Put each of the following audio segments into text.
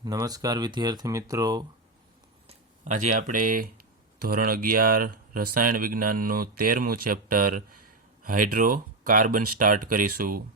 નમસ્કાર વિદ્યાર્થી મિત્રો, આજે આપણે ધોરણ 11 રસાયણ વિજ્ઞાનનું 13મું ચેપ્ટર હાઇડ્રોકાર્બન સ્ટાર્ટ કરીશું.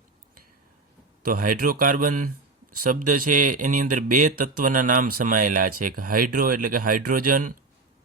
તો હાઇડ્રોકાર્બન શબ્દ છે એની અંદર બે તત્વના નામ સમાયેલા છે. એક હાઇડ્રો એટલે કે હાઇડ્રોજન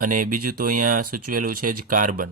અને બીજું તો અહીંયા સૂચવેલું છે જ કાર્બન.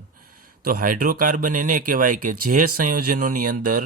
તો હાઇડ્રોકાર્બન એને કહેવાય કે જે સંયોજનોની અંદર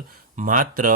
માત્ર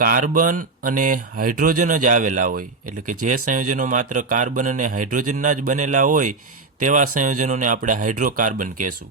કાર્બન અને હાઇડ્રોજન જ આવેલા હોય, એટલે કે જે સંયોજનો માત્ર કાર્બન અને હાઇડ્રોજનના જ બનેલા હોય તેવા સંયોજનોને આપણે હાઇડ્રોકાર્બન કહેશું.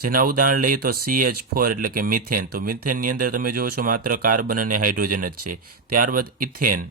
જેના ઉદાહરણ લઈએ તો CH4 એટલે કે મિથેન. તો મિથેનની અંદર તમે જુઓ છો માત્ર કાર્બન અને હાઇડ્રોજન જ છે. ત્યારબાદ ઇથેન,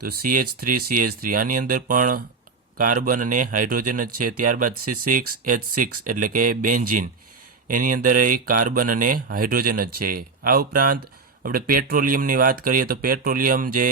તો CH3 આની અંદર પણ કાર્બન અને હાઇડ્રોજન જ છે. ત્યારબાદ C6H6 એટલે કે બેન્ઝીન, એની અંદર કાર્બન અને હાઇડ્રોજન જ છે. આ ઉપરાંત આપણે પેટ્રોલિયમની વાત કરીએ તો પેટ્રોલિયમ જે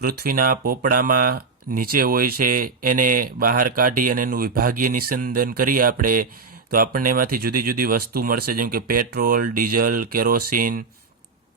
પૃથ્વીના પોપડામાં નીચે હોય છે એને બહાર કાઢી અને એનું વિભાગીય નિસ્યંદન કરીએ આપણે તો આપણને એમાંથી જુદી જુદી વસ્તુ મળશે, જેમ કે પેટ્રોલ, ડીઝલ, કેરોસીન,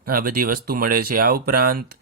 આ બધી વસ્તુ મળે છે. આ ઉપરાંત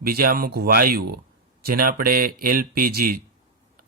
બીજા અમુક વાયુઓ જેને આપણે LPG,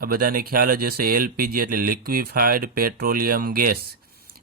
આ બધાને ખ્યાલ જ હશે. LPG એટલે લિક્વિફાઈડ પેટ્રોલિયમ ગેસ,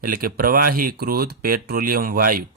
એટલે કે પ્રવાહીકૃત પેટ્રોલિયમ વાયુ.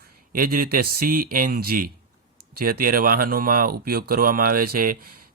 એ જ રીતે CNG જે અત્યારે વાહનોમાં ઉપયોગ કરવામાં આવે છે,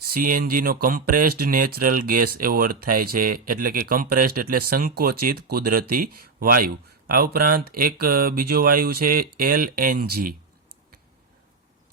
CNGનો કમ્પ્રેસ્ડ નેચરલ ગેસ એવો અર્થ થાય છે, એટલે કે કમ્પ્રેસ્ડ એટલે સંકોચિત કુદરતી વાયુ. આ ઉપરાંત એક બીજો વાયુ છે LNG,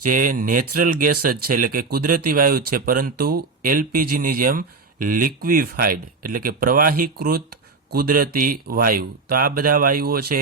જે નેચરલ ગેસ જ છે, એટલે કે કુદરતી વાયુ છે, પરંતુ LPGની જેમ લિક્વિફાઈડ એટલે કે પ્રવાહીકૃત કુદરતી વાયુ. તો આ બધા વાયુઓ છે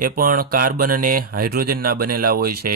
એ પણ કાર્બન અને હાઇડ્રોજનના બનેલા હોય છે.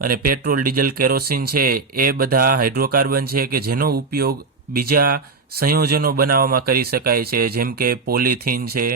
અને પેટ્રોલ, ડીઝલ, કેરોસીન છે એ બધા હાઇડ્રોકાર્બન છે કે જેનો ઉપયોગ બીજા સંયોજનો બનાવવામાં કરી શકાય છે, જેમ કે પોલિથીન છે,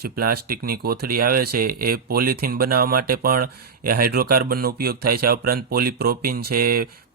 જે પ્લાસ્ટિકની કોથળી આવે છે એ પોલિથીન બનાવવા માટે પણ એ હાઇડ્રોકાર્બનનો ઉપયોગ થાય છે. આ ઉપરાંત પોલીપ્રોપીન છે,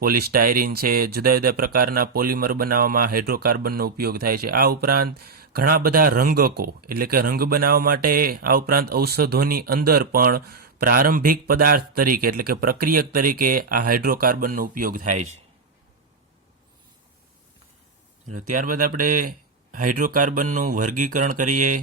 પોલિસ્ટાયરીન છે, જુદા જુદા પ્રકારના પોલિમર બનાવવામાં હાઇડ્રોકાર્બનનો ઉપયોગ થાય છે. આ ઉપરાંત ઘણા બધા રંગકો એટલે કે રંગ બનાવવા માટે, આ ઉપરાંત ઔષધોની અંદર પણ પ્રારંભિક પદાર્થ તરીકે એટલે કે પ્રક્રિયક તરીકે આ હાઇડ્રોકાર્બનનો ઉપયોગ થાય છે. ત્યારબાદ આપણે હાઇડ્રોકાર્બનનું વર્ગીકરણ કરીએ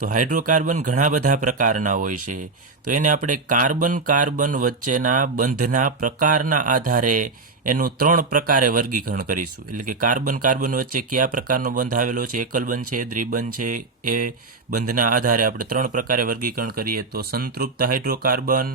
તો હાઇડ્રોકાર્બન ઘણા બધા પ્રકારના હોય છે. તો એને આપણે કાર્બન કાર્બન વચ્ચેના બંધના પ્રકારના આધારે એનું 3 પ્રકારે વર્ગીકરણ કરીશું. એટલે કે કાર્બન કાર્બન વચ્ચે કયા પ્રકારનો બંધ આવેલો છે, એકલ બંધ છે, દ્વિબંધ છે, એ બંધના આધારે આપણે 3 પ્રકારે વર્ગીકરણ કરીએ તો સંતૃપ્ત હાઇડ્રોકાર્બન,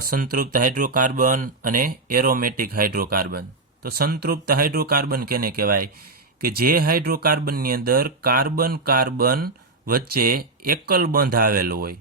અસંતૃપ્ત હાઇડ્રોકાર્બન અને એરોમેટિક હાઇડ્રોકાર્બન. તો સંતૃપ્ત હાઇડ્રોકાર્બન કેને કહેવાય કે જે હાઇડ્રોકાર્બનની અંદર કાર્બન કાર્બન વચ્ચે એકલ બંધ આવેલો હોય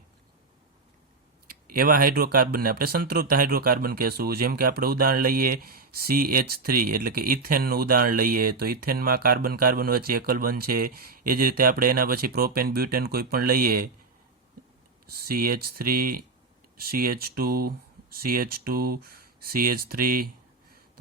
એવા હાઇડ્રોકાર્બનને આપણે સંતૃપ્ત હાઇડ્રોકાર્બન કહેશું. જેમ કે આપણે ઉદાહરણ લઈએ CH3 એટલે કે ઇથેનનું ઉદાહરણ લઈએ તો ઇથેનમાં કાર્બન કાર્બન વચ્ચે એકલ બંધ છે. એ જ રીતે આપણે એના પછી પ્રોપેન, બ્યુટેન કોઈ પણ લઈએ, CH3, CH2, CH2, CH3.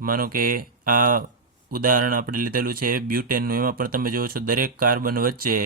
માનો કે આ ઉદાહરણ આપણે લીધેલું છે બ્યુટેનનું, એમાં પણ તમે જુઓ છો દરેક કાર્બન વચ્ચે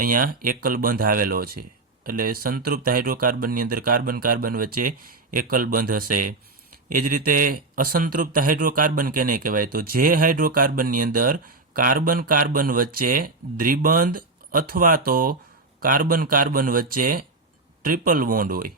અહીંયા એકલ બંધ આવેલો છે. એટલે સંતૃપ્ત હાઇડ્રોકાર્બનની અંદર કાર્બન કાર્બન વચ્ચે એકલ બંધ હશે. એ જ રીતે અસંતૃપ્ત હાઇડ્રોકાર્બન કેને કહેવાય તો જે હાઇડ્રોકાર્બનની અંદર કાર્બન કાર્બન વચ્ચે દ્વિબંધ અથવા તો કાર્બન કાર્બન વચ્ચે ટ્રિપલ બોન્ડ હોય,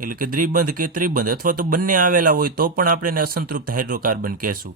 એટલે કે દ્વિબંધ કે ત્રિબંધ અથવા તો બંને આવેલા હોય તો પણ આપણે એને અસંતૃપ્ત હાઇડ્રોકાર્બન કહેશું.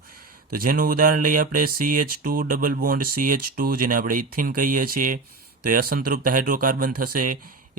તો જેનું ઉદાહરણ લઈએ આપણે CH2 ડબલ બોન્ડ CH2, જેને આપણે ઇથિન કહીએ છીએ, તો એ અસંતૃપ્ત હાઇડ્રોકાર્બન થશે.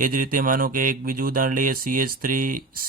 એ જ રીતે માનો કે એક બીજું ઉદાહરણ લઈએ CH3C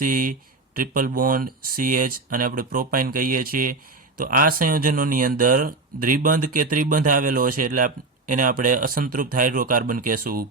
ટ્રિપલ બોન્ડ CH, અને આપણે પ્રોપાઇન કહીએ છીએ. તો આ સંયોજનોની અંદર દ્વિબંધ કે ત્રિબંધ આવેલો હશે એટલે એને આપણે અસંતૃપ્ત હાઇડ્રોકાર્બન કહેશું.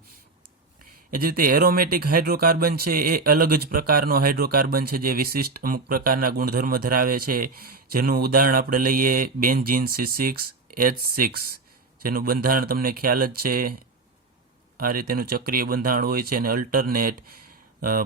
એ જ રીતે એરોમેટિક હાઇડ્રોકાર્બન છે એ અલગ જ પ્રકારનો હાઇડ્રોકાર્બન છે જે વિશિષ્ટ અમુક પ્રકારના ગુણધર્મ ધરાવે છે. જેનું ઉદાહરણ આપણે લઈએ બેન્ઝીન C6H6, જેનું બંધારણ તમને ખ્યાલ જ છે. આ રીતેનું ચક્રીય બંધારણ હોય છે અને અલ્ટરનેટ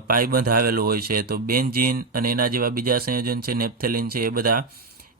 પાયબંધ આવેલો હોય છે. તો બેન્ઝીન અને એના જેવા બીજા સંયોજન છે, નેપ્થેલિન છે, એ બધા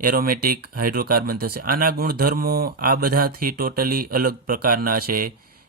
એરોમેટિક હાઇડ્રોકાર્બન થશે. આના ગુણધર્મો આ બધાથી ટોટલી અલગ પ્રકારના છે,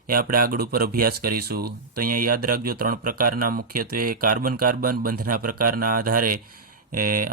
એ આપણે આગળ ઉપર અભ્યાસ કરીશું. તો અહીંયા યાદ રાખજો 3 પ્રકારના મુખ્યત્વે કાર્બન કાર્બન બંધના પ્રકારના આધારે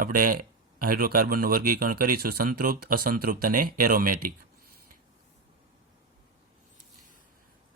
આપણે હાઇડ્રોકાર્બનનું વર્ગીકરણ કરીશું સંતૃપ્ત, અસંતૃપ્ત અને એરોમેટિક.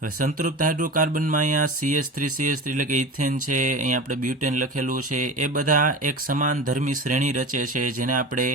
હવે સંતૃપ્ત હાઇડ્રોકાર્બનમાં અહીંયા CH3 એટલે કે ઇથેન છે, અહીંયા આપણે બ્યુટેન લખેલું છે, એ બધા એક સમાન ધર્મી શ્રેણી રચે છે જેને આપણે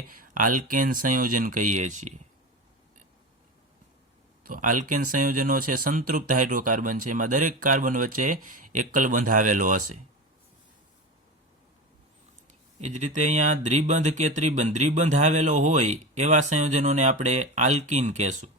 આલ્કેન સંયોજન કહીએ છીએ. તો આલ્કેન સંયોજનો છે સંતૃપ્ત હાઇડ્રોકાર્બન છે, એમાં દરેક કાર્બન વચ્ચે એકલ બંધ આવેલો હશે. એ જ રીતે અહીંયા દ્વિબંધ કે દ્વિબંધ આવેલો હોય એવા સંયોજનોને આપણે આલ્કીન કહેશું,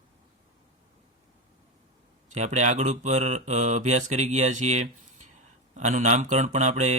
જે આપણે આગળ ઉપર અભ્યાસ કરી ગયા છીએ. આનું નામકરણ પણ આપણે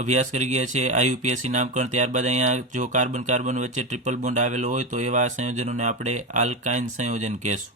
અભ્યાસ કરી ગયા છીએ, IUPAC નામકરણ. ત્યારબાદ અહીંયા જો કાર્બન કાર્બન વચ્ચે ટ્રિપલ બોન્ડ આવેલો હોય તો એવા સંયોજનોને આપણે આલ્કાઇન સંયોજન કહેશું.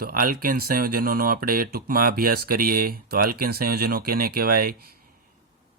તો આલ્કેન સંયોજનોનો આપણે ટૂંકમાં અભ્યાસ કરીએ. તો આલ્કેન સંયોજનો કેને કહેવાય?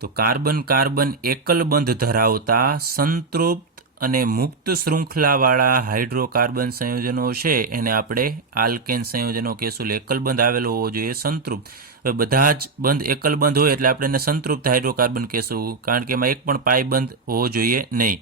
તો કાર્બન કાર્બન એકલ બંધ ધરાવતા સંતૃપ્ત અને મુક્ત શૃંખલાવાળા હાઇડ્રોકાર્બન સંયોજનો છે એને આપણે આલ્કેન સંયોજનો કહેશું. એકલ બંધ આવેલો હોવો જોઈએ, સંતૃપ્ત. હવે બધા જ બંધ એકલ બંધ હોય એટલે આપણે એને સંતૃપ્ત હાઇડ્રોકાર્બન કહેશું, કારણ કે એમાં એક પણ પાઈ બંધ હોવો જોઈએ નહીં.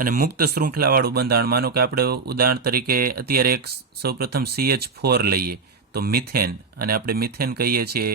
અને મુક્ત શૃંખલાવાળું બંધારણ, માનો કે આપણે ઉદાહરણ તરીકે અત્યારે એક સૌપ્રથમ CH4 લઈએ તો મિથેન, અને આપણે મિથેન કહીએ છીએ.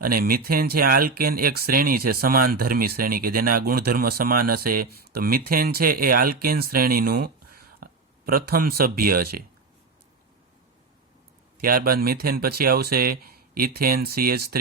અને મિથેન છે આલ્કેન એક શ્રેણી છે, સમાન ધર્મી શ્રેણી, કે જેના ગુણધર્મ સમાન હશે. તો મિથેન છે એ આલ્કેન શ્રેણીનું પ્રથમ સભ્ય છે. ત્યારબાદ મિથેન પછી આવશે ઇથેન CH3,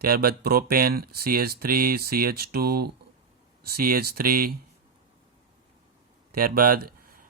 ત્યારબાદ પ્રોપેન CH3, CH2, CH3, ત્યારબાદ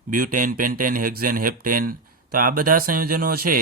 બ્યુટેન, પેન્ટેન, હેક્ઝેન, હેપ્ટેન. તો આ બધા સંયોજનો છે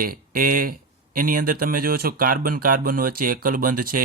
એની અંદર તમે જુઓ છો કાર્બન કાર્બન વચ્ચે એકલ બંધ છે,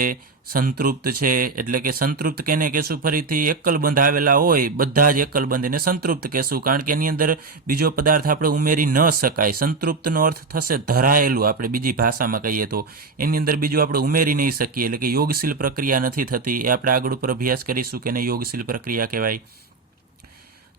સંતૃપ્ત છે. એટલે કે સંતૃપ્ત કેને કહેશું? ફરીથી એકલ બંધ આવેલા હોય બધા જ એકલ બંધ એને સંતૃપ્ત કહેશું, કારણ કે એની અંદર બીજો પદાર્થ આપણે ઉમેરી ન શકાય. સંતૃપ્તનો અર્થ થશે ધરાયેલું, આપણે બીજી ભાષામાં કહીએ તો એની અંદર બીજું આપણે ઉમેરી નહીં શકીએ, એટલે કે યોગશીલ પ્રક્રિયા નથી થતી. એ આપણે આગળ ઉપર અભ્યાસ કરીશું કે એને યોગશીલ પ્રક્રિયા કહેવાય.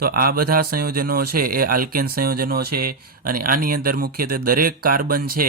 તો આ બધા સંયોજનો છે એ આલ્કેન સંયોજનો છે. અને આની અંદર મુખ્યત્વે દરેક કાર્બન છે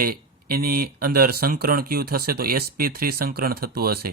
એની અંદર સંકરણ કયું થશે? તો sp3 સંકરણ થતું હશે.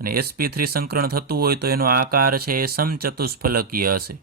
અને sp3 સંકરણ થતું હોય તો એનો આકાર છે એ સમચતુષ્ફલકીય હશે.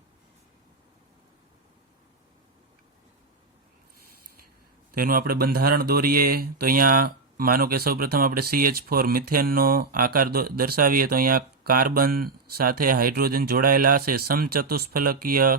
તો એનું આપણે બંધારણ દોરીએ તો અહીંયા માનો કે સૌપ્રથમ આપણે CH4 મિથેનનો આકાર દર્શાવીએ તો અહીંયા કાર્બન સાથે હાઇડ્રોજન જોડાયેલા હશે, સમચતુષ્ફલકીય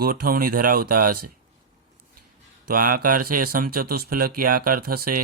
ગોઠવણી ધરાવતા હશે. તો આ આકાર છે સમચતુષ્ફલકીય આકાર થશે.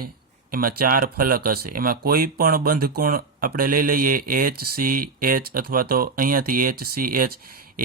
એમાં 4 ફલક હશે. એમાં કોઈ પણ બંધ કોણ આપણે લઈ લઈએ HCH અથવા તો અહીંયાથી HCH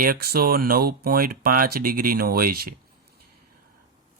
109.5 ડિગ્રીનો હોય છે.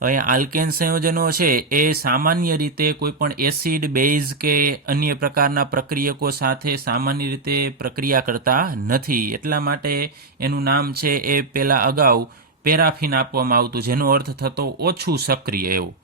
અહીંયા આલ્કેન સંયોજનો છે એ સામાન્ય રીતે કોઈ પણ એસિડ, બેઝ કે અન્ય પ્રકારના પ્રક્રિયકો સાથે સામાન્ય રીતે પ્રક્રિયા કરતા નથી. એટલા માટે એનું નામ છે એ પહેલાં અગાઉ પેરાફિન આપવામાં આવતું, જેનો અર્થ થતો ઓછું સક્રિય એવું.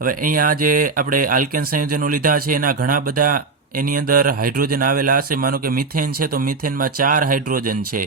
હવે અહીંયા જે આપણે આલ્કેન સંયોજનો લીધા છે એના ઘણા બધા એની અંદર હાઇડ્રોજન આવેલા હશે. માનો કે મિથેન છે તો મિથેનમાં 4 હાઇડ્રોજન છે.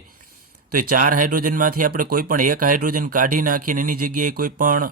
તો એ 4 હાઇડ્રોજનમાંથી આપણે કોઈ પણ એક હાઇડ્રોજન કાઢી નાખીને એની જગ્યાએ કોઈ પણ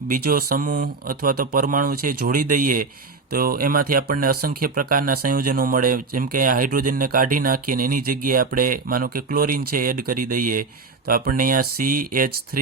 બીજો સમૂહ અથવા તો પરમાણુ છે જોડી દઈએ તો એમાંથી આપણને અસંખ્ય પ્રકારના સંયોજનો મળે. જેમ કે હાઇડ્રોજનને કાઢી નાખીને એની જગ્યાએ આપણે માનો કે ક્લોરીન છે એડ કરી દઈએ તો આપણને અહીંયા CH3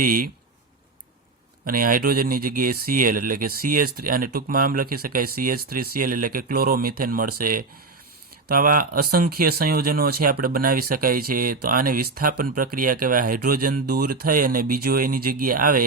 અને હાઇડ્રોજનની જગ્યાએ Cl એટલે કે CH3, અને ટૂંકમાં આમ લખી શકાય CH3Cl એટલે કે ક્લોરોમિથેન મળશે. તો આવા અસંખ્ય સંયોજનો છે આપણે બનાવી શકાય છે. તો આને વિસ્થાપન પ્રક્રિયા કહેવાય. હાઇડ્રોજન દૂર થઈ અને બીજો એની જગ્યાએ આવે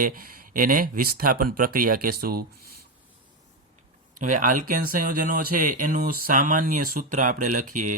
એને વિસ્થાપન પ્રક્રિયા કહેશું. હવે આલ્કેન સંયોજનો છે એનું સામાન્ય સૂત્ર આપણે લખીએ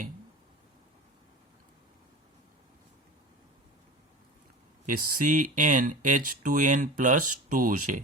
કે CnH2n+2 છે,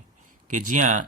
કે જ્યાં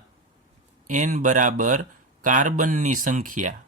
n બરાબર કાર્બનની સંખ્યા.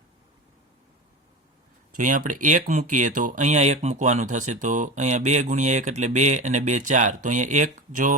જો અહીંયા આપણે 1 મૂકીએ તો અહીંયા 1 મૂકવાનું થશે, તો અહીંયા 2 ગુણ્યા 1 એટલે 2 અને 2 4. તો અહીંયા 1 જો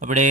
આપણે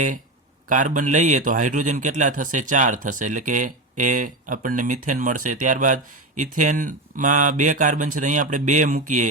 કાર્બન લઈએ તો હાઇડ્રોજન કેટલા થશે? 4 થશે, એટલે કે એ આપણને મિથેન મળશે. ત્યારબાદ ઇથેનમાં 2 કાર્બન છે તો અહીંયા આપણે 2 મૂકીએ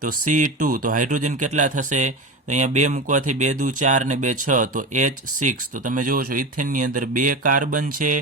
તો C2, તો હાઇડ્રોજન કેટલા થશે? તો અહીંયા 2 મૂકવાથી 2 દુ 4 ને 2 6, તો H6. તો તમે જુઓ છો ઇથેનની અંદર 2 કાર્બન છે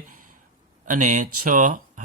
અને 6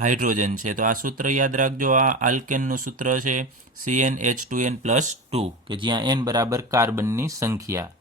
હાઇડ્રોજન છે. તો આ સૂત્ર યાદ રાખજો, આ આલ્કેનનું સૂત્ર છે CnH2n+2, કે જ્યાં n બરાબર કાર્બનની સંખ્યા.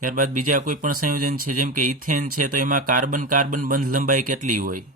ત્યારબાદ બીજા કોઈ પણ સંયોજન છે, જેમ કે ઇથેન છે, તો એમાં કાર્બન કાર્બન બંધ લંબાઈ કેટલી હોય?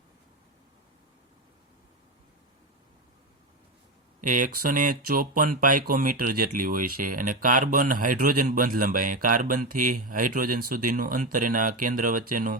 એ 154 પાઇકોમીટર જેટલી હોય છે. અને કાર્બન હાઇડ્રોજન બંધ લંબાઈ, કાર્બનથી હાઇડ્રોજન સુધીનું અંતર, એના કેન્દ્ર વચ્ચેનું,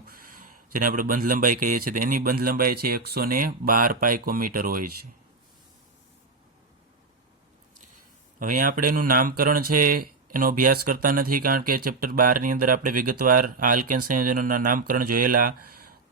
જેને આપણે બંધ લંબાઈ કહીએ છીએ, તો એની બંધ લંબાઈ છે 112 પાઇકોમીટર હોય છે. હવે અહીંયા આપણે એનું નામકરણ છે એનો અભ્યાસ કરતા નથી, કારણ કે ચેપ્ટર 12ની અંદર આપણે વિગતવાર આલ્કેન સંયોજનોના નામકરણ જોયેલા.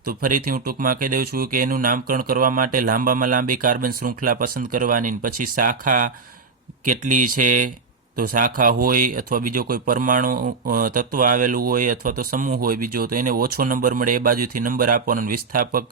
તો ફરીથી હું ટૂંકમાં કહી દઉં છું કે એનું નામકરણ કરવા માટે લાંબામાં લાંબી કાર્બન શૃંખલા પસંદ કરવાની, પછી શાખા કેટલી છે, તો શાખા હોય અથવા બીજો કોઈ પરમાણુ તત્વ આવેલું હોય અથવા તો સમૂહ હોય બીજો, તો એને ઓછો નંબર મળે એ બાજુથી નંબર આપવાનો. વિસ્થાપક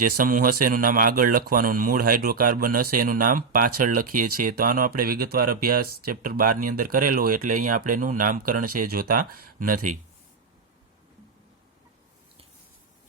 જે સમૂહ હશે એનું નામ આગળ લખવાનું, મૂળ હાઇડ્રોકાર્બન હશે એનું નામ પાછળ લખીએ છીએ. તો આનો આપણે વિગતવાર અભ્યાસ ચેપ્ટર 12ની અંદર કરેલો હોય, એટલે અહીંયા આપણે એનું નામકરણ છે જોતા નથી.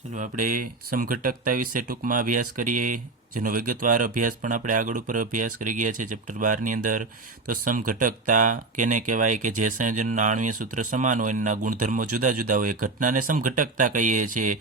ચલો આપણે સમઘટકતા વિશે ટૂંકમાં અભ્યાસ કરીએ, જેનો વિગતવાર અભ્યાસ પણ આપણે આગળ ઉપર અભ્યાસ કરી ગયા છે ચેપ્ટર 12ની અંદર. તો સમઘટકતા કેને કહેવાય? કે જે સંયોજનના આણ્વીય સૂત્ર સમાન હોય, એના ગુણધર્મો જુદા જુદા હોય, ઘટનાને સમઘટકતા કહીએ છીએ,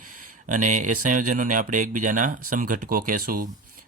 અને એ સંયોજનોને આપણે એકબીજાના સમઘટકો કહેશું.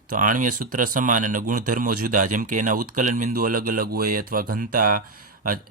તો આણ્વીય સૂત્ર સમાન અને ગુણધર્મો જુદા, જેમ કે એના ઉત્કલન બિંદુ અલગ અલગ હોય, અથવા ઘનતા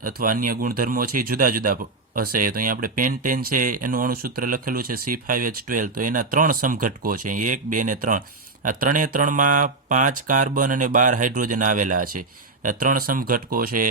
અથવા અન્ય ગુણધર્મો છે જુદા જુદા હશે. તો અહીંયા આપણે પેન્ટેન છે એનું અણુસૂત્ર લખેલું છે C5H12. તો એના 3 સમઘટકો છે, 1, 2 ને 3. આ 3માં 5 કાર્બન અને 12 હાઇડ્રોજન આવેલા છે. આ 3 સમઘટકો છે,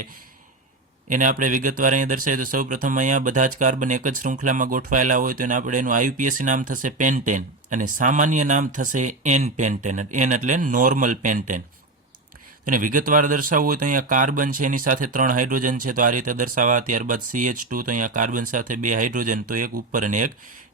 એને આપણે વિગતવાર અહીંયા દર્શાવીએ. તો સૌ પ્રથમ અહીંયા બધા જ કાર્બન એક જ શૃંખલામાં ગોઠવાયેલા હોય, તો એને આપણે એનું IUPAC નામ થશે પેન્ટેન, અને સામાન્ય નામ થશે N પેન્ટેન. N એટલે નોર્મલ પેન્ટેન. તેને વિગતવાર દર્શાવવું હોય તો અહીંયા કાર્બન છે એની સાથે 3 હાઇડ્રોજન છે, તો આ રીતે દર્શાવવા. ત્યારબાદ CH2, તો અહીંયા કાર્બન સાથે 2 હાઇડ્રોજન, તો એક ઉપર અને એક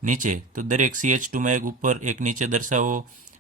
નીચે. તો દરેક CH2માં એક ઉપર એક નીચે દર્શાવો.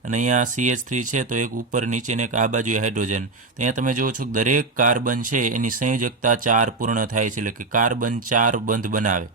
અને અહીંયા CH3 છે, તો એક ઉપર નીચે ને એક આ બાજુ હાઇડ્રોજન. તો અહીંયા તમે જુઓ છો કે દરેક કાર્બન છે એની સંયોજકતા 4 પૂર્ણ થાય છે, એટલે કે કાર્બન 4 બંધ બનાવે,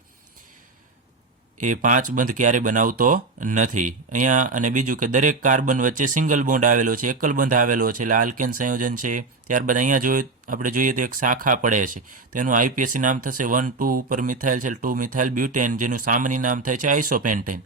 એ 5 બંધ ક્યારે બનાવતો નથી અહીંયા. અને બીજું કે દરેક કાર્બન વચ્ચે સિંગલ બોન્ડ આવેલો છે, એકલ બંધ આવેલો છે, એટલે આલ્કેન સંયોજન છે. ત્યારબાદ અહીંયા આપણે જોઈએ તો એક શાખા પડે છે, તેનું IUPAC નામ થશે 1, 2 ઉપર મિથાઇલ છે 2 મિથાઇલ બ્યુટેન, જેનું સામાન્ય નામ થાય છે આઇસોપેન્ટેન.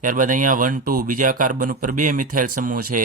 ત્યારબાદ અહીંયા 1, 2 બીજા કાર્બન ઉપર 2 મિથાઇલ સમૂહ છે,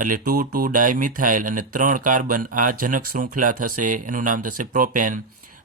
એટલે 2, 2 ડાયમિથાઇલ, અને 3 કાર્બન આ જનક શૃંખલા થશે, એનું નામ થશે પ્રોપેન,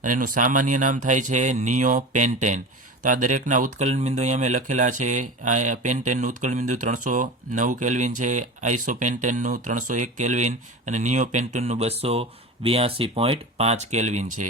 અને એનું સામાન્ય નામ થાય છે નિયોપેન્ટેન. તો આ દરેકના ઉત્કલન બિંદુ અહીંયા મેં લખેલા છે. આ પેન્ટેનનું ઉત્કલન બિંદુ 309 કેલ્વિન છે, આઇસોપેન્ટેનનું 301 કેલ્વિન, અને નિયોપેન્ટેનનું 282.5 કેલ્વિન છે.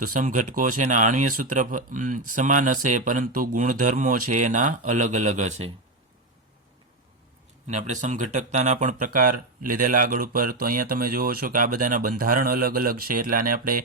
તો સમઘટકો છે એના આણ્વીય સૂત્ર સમાન હશે, પરંતુ ગુણધર્મો છે એના અલગ અલગ હશે. અને આપણે સમઘટકતાના પણ પ્રકાર લીધેલા આગળ ઉપર. તો અહીંયા તમે જુઓ છો કે આ બધાના બંધારણ અલગ અલગ છે, એટલે આને આપણે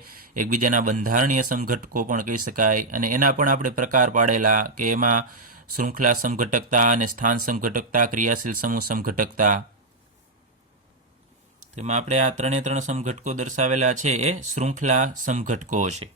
એકબીજાના બંધારણીય સમઘટકો પણ કહી શકાય. અને એના પણ આપણે પ્રકાર પાડેલા, કે એમાં શૃંખલા સમઘટકતા અને સ્થાન સમઘટકતા, ક્રિયાશીલ સમૂહ સમઘટકતા. તેમાં આપણે આ 3 સમઘટકો દર્શાવેલા છે એ શૃંખલા સમઘટકો છે.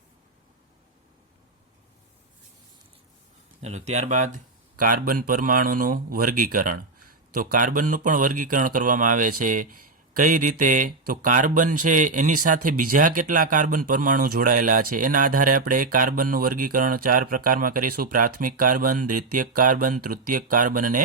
ચાલો ત્યારબાદ કાર્બન પરમાણુનું વર્ગીકરણ. તો કાર્બનનું પણ વર્ગીકરણ કરવામાં આવે છે. કઈ રીતે? તો કાર્બન છે એની સાથે બીજા કેટલા કાર્બન પરમાણુ જોડાયેલા છે એના આધારે આપણે કાર્બનનું વર્ગીકરણ 4 પ્રકારમાં કરીશું: પ્રાથમિક કાર્બન, દ્વિતીયક કાર્બન, તૃતીયક કાર્બન અને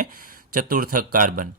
ચતુર્થક કાર્બન.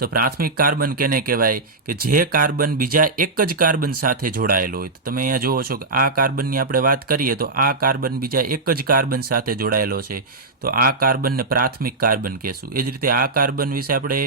તો પ્રાથમિક કાર્બન કેને કહેવાય? કે જે કાર્બન બીજા એક જ કાર્બન સાથે જોડાયેલો હોય. તો તમે અહીંયા જુઓ છો કે આ કાર્બનની આપણે વાત કરીએ તો આ કાર્બન બીજા એક જ કાર્બન સાથે જોડાયેલો છે, તો આ કાર્બનને પ્રાથમિક કાર્બન કહેશું. એ જ રીતે આ કાર્બન વિશે આપણે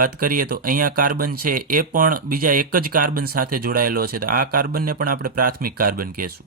વાત કરીએ તો અહીંયા કાર્બન છે એ પણ બીજા એક જ કાર્બન સાથે જોડાયેલો છે, તો આ કાર્બનને પણ આપણે પ્રાથમિક કાર્બન કહેશું.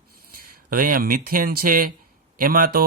હવે અહીંયા મિથેન છે, એમાં તો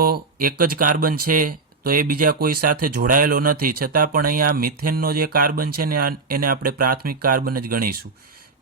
એક જ કાર્બન છે, તો એ બીજા કોઈ સાથે જોડાયેલો નથી, છતાં પણ અહીંયા મિથેનનો જે કાર્બન છે ને એને આપણે પ્રાથમિક કાર્બન જ ગણીશું,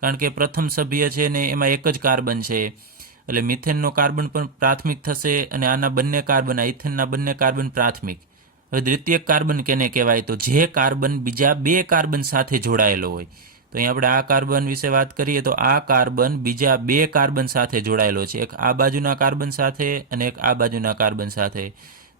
કારણ કે પ્રથમ સભ્ય છે ને એમાં એક જ કાર્બન છે, એટલે મિથેનનો કાર્બન પણ પ્રાથમિક થશે, અને આના બંને કાર્બન, આ ઇથેનના બંને કાર્બન પ્રાથમિક. હવે દ્વિતીયક કાર્બન કેને કહેવાય? તો જે કાર્બન બીજા 2 કાર્બન સાથે જોડાયેલો હોય. તો અહીં આપણે આ કાર્બન વિશે વાત કરીએ તો આ કાર્બન બીજા 2 કાર્બન સાથે જોડાયેલો છે, એક આ બાજુના કાર્બન સાથે અને એક આ બાજુના કાર્બન સાથે.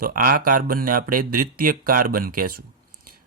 તો આ કાર્બનને આપણે દ્વિતીયક કાર્બન કહેશું.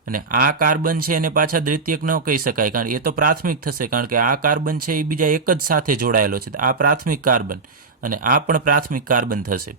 અને આ કાર્બન છે એને પાછા દ્વિતીયક ન કહી શકાય, કારણ એ તો પ્રાથમિક થશે, કારણ કે આ કાર્બન છે એ બીજા એક જ સાથે જોડાયેલો છે. આ પ્રાથમિક કાર્બન અને આ પણ પ્રાથમિક કાર્બન થશે.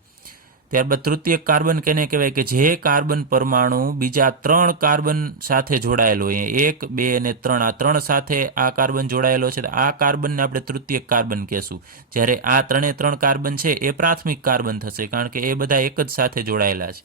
ત્યારબાદ તૃતીયક કાર્બન કેને કહેવાય કે જે કાર્બન પરમાણુ બીજા 3 કાર્બન સાથે જોડાયેલો હોય, 1, 2 અને 3, આ 3 સાથે આ કાર્બન જોડાયેલો છે, તો આ કાર્બનને આપણે તૃતીયક કાર્બન કહેશું. જ્યારે આ 3 કાર્બન છે એ પ્રાથમિક કાર્બન થશે, કારણ કે એ બધા એક જ સાથે જોડાયેલા છે.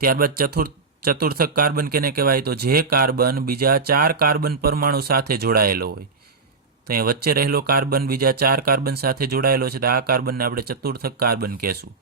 ત્યારબાદ ચતુર્થક કાર્બન કેને કહેવાય તો જે કાર્બન બીજા 4 કાર્બન પરમાણુ સાથે જોડાયેલો હોય. તો અહીંયા વચ્ચે રહેલો કાર્બન બીજા 4 કાર્બન સાથે જોડાયેલો છે, તો આ કાર્બનને આપણે ચતુર્થક કાર્બન કહેશું.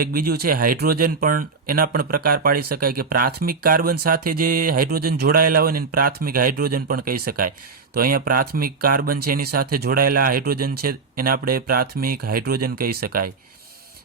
એક બીજું છે હાઇડ્રોજન, પણ એના પણ પ્રકાર પાડી શકાય કે પ્રાથમિક કાર્બન સાથે જે હાઇડ્રોજન જોડાયેલા હોય ને એને પ્રાથમિક હાઇડ્રોજન પણ કહી શકાય. તો અહીંયા પ્રાથમિક કાર્બન છે એની સાથે જોડાયેલા હાઇડ્રોજન છે એને આપણે પ્રાથમિક હાઇડ્રોજન કહી શકાય.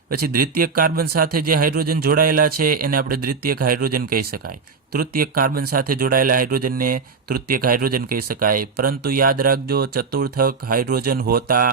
પછી દ્વિતીયક કાર્બન સાથે જે હાઇડ્રોજન જોડાયેલા છે એને આપણે દ્વિતીયક હાઇડ્રોજન કહી શકાય. તૃતીયક કાર્બન સાથે જોડાયેલા હાઇડ્રોજનને તૃતીયક હાઇડ્રોજન કહી શકાય. પરંતુ યાદ રાખજો, ચતુર્થક હાઇડ્રોજન હોતા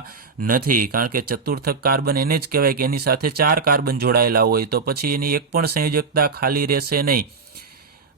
નથી, કારણ કે ચતુર્થક કાર્બન એને જ કહેવાય કે એની સાથે 4 કાર્બન જોડાયેલા હોય, તો પછી એની એક પણ સંયોજકતા ખાલી રહેશે નહીં,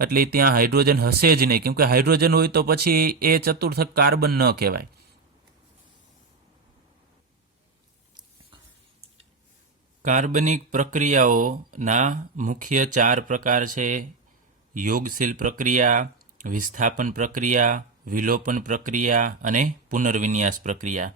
એટલે ત્યાં હાઇડ્રોજન હશે જ નહીં, કેમ કે હાઇડ્રોજન હોય તો પછી એ ચતુર્થક કાર્બન ન કહેવાય. કાર્બનિક પ્રક્રિયાઓના મુખ્ય 4 પ્રકાર છે: યોગશીલ પ્રક્રિયા, વિસ્થાપન પ્રક્રિયા, વિલોપન પ્રક્રિયા અને પુનર્વિન્યાસ પ્રક્રિયા.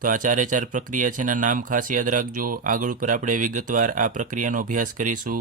તો આ 4 પ્રક્રિયા છે, એના નામ ખાસ યાદ રાખજો. આગળ ઉપર આપણે વિગતવાર આ પ્રક્રિયાનો અભ્યાસ કરીશું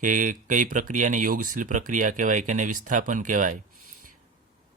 કે કઈ પ્રક્રિયાને યોગશીલ પ્રક્રિયા કહેવાય, કે વિસ્થાપન કહેવાય.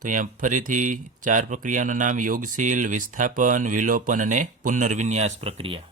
તો અહીંયા ફરીથી 4 પ્રક્રિયાનું નામ: યોગશીલ, વિસ્થાપન, વિલોપન અને પુનર્વિન્યાસ પ્રક્રિયા.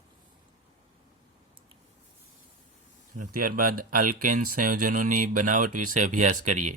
ત્યારબાદ આલ્કેન સંયોજનોની બનાવટ વિશે અભ્યાસ કરીએ.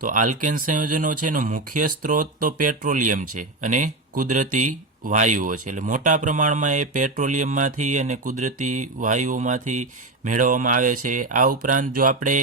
તો આલ્કેન સંયોજનો છે એનો મુખ્ય સ્ત્રોત તો પેટ્રોલિયમ છે અને કુદરતી વાયુઓ છે. એટલે મોટા પ્રમાણમાં એ પેટ્રોલિયમમાંથી અને કુદરતી વાયુઓમાંથી મેળવવામાં આવે છે. આ ઉપરાંત જો આપણે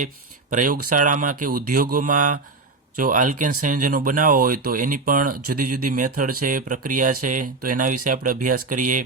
પ્રયોગશાળામાં કે ઉદ્યોગોમાં જો આલ્કેન સંયોજનો બનાવવા હોય તો એની પણ જુદી જુદી મેથડ છે, પ્રક્રિયા છે. તો એના વિશે આપણે અભ્યાસ કરીએ.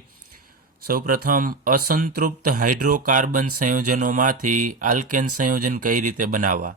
સૌપ્રથમ અસંતૃપ્ત હાઇડ્રોકાર્બન સંયોજનોમાંથી આલ્કેન સંયોજન કઈ રીતે બનાવવા.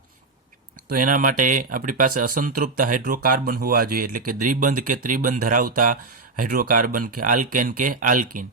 તો એના માટે આપણી પાસે અસંતૃપ્ત હાઇડ્રોકાર્બન હોવા જોઈએ, એટલે કે દ્વિબંધ કે ત્રિબંધ ધરાવતા હાઇડ્રોકાર્બન કે આલ્કેન કે આલ્કીન.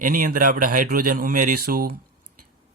એની અંદર આપણે હાઇડ્રોજન ઉમેરીશું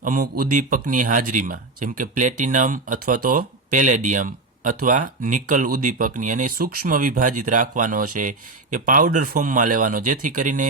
અમુક ઉદ્દીપકની હાજરીમાં, જેમ કે પ્લેટિનમ અથવા તો પેલેડિયમ અથવા નિકલ ઉદ્દીપકની, અને સૂક્ષ્મ વિભાજિત રાખવાનો છે કે પાવડર ફોર્મમાં લેવાનો, જેથી કરીને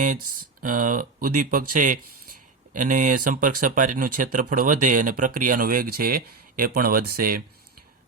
ઉદ્દીપક છે એને સંપર્ક સપાટીનું ક્ષેત્રફળ વધે અને પ્રક્રિયાનો વેગ છે એ પણ વધશે.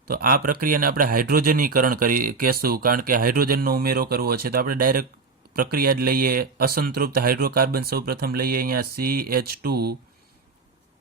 તો આ પ્રક્રિયાને આપણે હાઇડ્રોજનીકરણ કહેશું, કારણ કે હાઇડ્રોજનનો ઉમેરો કરવો છે. તો આપણે ડાયરેક્ટ પ્રક્રિયા જ લઈએ. અસંતૃપ્ત હાઇડ્રોકાર્બન સૌપ્રથમ લઈએ. અહીંયા CH2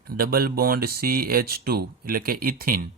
ડબલ બોન્ડ CH2 એટલે કે ઇથિન,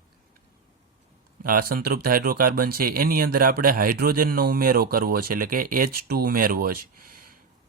આ અસંતૃપ્ત હાઇડ્રોકાર્બન છે. એની અંદર આપણે હાઇડ્રોજનનો ઉમેરો કરવો છે, એટલે કે H2 ઉમેરવો છે.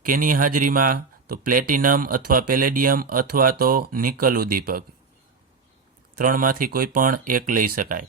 કેની હાજરીમાં? તો પ્લેટિનમ અથવા પેલેડિયમ અથવા તો નિકલ ઉદ્દીપક, 3માંથી કોઈ પણ એક લઈ શકાય.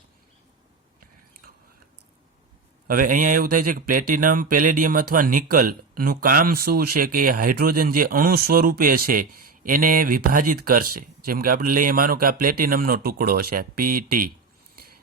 હવે અહીંયા એવું થાય છે કે પ્લેટિનમ, પેલેડિયમ અથવા નિકલનું કામ શું છે કે હાઇડ્રોજન જે અણુ સ્વરૂપે છે એને વિભાજિત કરશે. જેમ કે આપણે લઈએ, માનો કે આ પ્લેટિનમનો ટુકડો છે PT,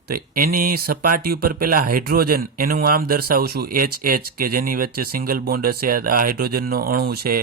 તો એની સપાટી ઉપર પહેલાં હાઇડ્રોજન, એનું હું આમ દર્શાવું છું HH, કે જેની વચ્ચે સિંગલ બોન્ડ હશે, આ હાઇડ્રોજનનો અણુ છે.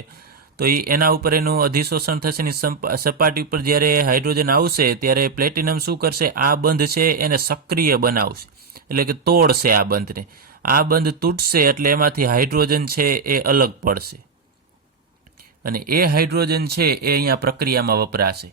તો એના ઉપર એનું અધિશોષણ થશે. એની સપાટી ઉપર જ્યારે હાઇડ્રોજન આવશે ત્યારે પ્લેટિનમ શું કરશે? આ બંધ છે એને સક્રિય બનાવશે, એટલે કે તોડશે આ બંધને. આ બંધ તૂટશે એટલે એમાંથી હાઇડ્રોજન છે એ અલગ પડશે, અને એ હાઇડ્રોજન છે એ અહીંયા પ્રક્રિયામાં વપરાશે.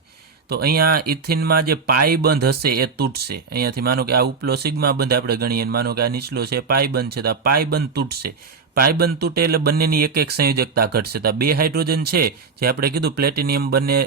તો અહીંયા ઇથિનમાં જે પાઈ બંધ હશે એ તૂટશે. અહીંયાથી માનો કે આ ઉપલો સિગ્મા બંધ આપણે ગણીએ, માનો કે આ નીચલો છે પાઈ બંધ છે, તો આ પાઈ બંધ તૂટશે. પાઈ બંધ તૂટે એટલે બંનેની એક એક સંયોજકતા ઘટશે. તો 2 હાઇડ્રોજન છે જે આપણે કીધું પ્લેટિનિયમ, બંને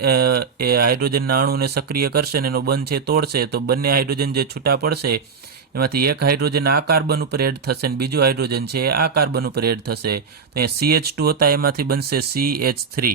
એ હાઇડ્રોજનના અણુને સક્રિય કરશે અને એનો બંધ છે તોડશે. તો બંને હાઇડ્રોજન જે છૂટા પડશે એમાંથી એક હાઇડ્રોજન આ કાર્બન ઉપર એડ થશે અને બીજું હાઇડ્રોજન છે આ કાર્બન ઉપર એડ થશે. તો અહીંયા CH2 હતા એમાંથી બનશે CH3,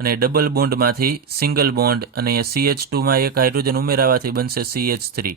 અને ડબલ બોન્ડમાંથી સિંગલ બોન્ડ, અને અહીંયા CH2માં એક હાઇડ્રોજન ઉમેરાવાથી બનશે CH3.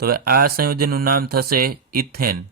તો હવે આ સંયોજનનું નામ થશે ઇથેન.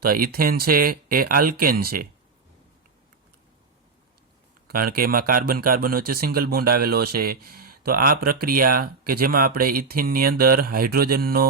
તો આ ઇથેન છે એ આલ્કેન છે, કારણ કે એમાં કાર્બન કાર્બન વચ્ચે સિંગલ બોન્ડ આવેલો છે. તો આ પ્રક્રિયા કે જેમાં આપણે ઇથિનની અંદર હાઇડ્રોજનનો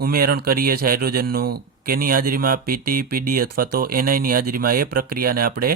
ઉમેરણ કરીએ છીએ, હાઇડ્રોજનનું કેની હાજરીમાં, પીટી, પીડી અથવા તો એનઆઈની હાજરીમાં, એ પ્રક્રિયાને આપણે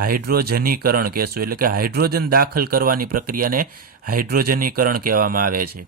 હાઇડ્રોજનીકરણ કહેશું. એટલે કે હાઇડ્રોજન દાખલ કરવાની પ્રક્રિયાને હાઇડ્રોજનીકરણ કહેવામાં આવે છે.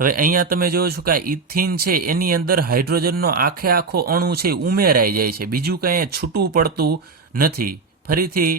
હવે અહીંયા તમે જોવો છો કે આ ઇથિન છે એની અંદર હાઇડ્રોજનનો આખો અણુ છે ઉમેરાઈ જાય છે, બીજું કંઈ છૂટું પડતું નથી. ફરીથી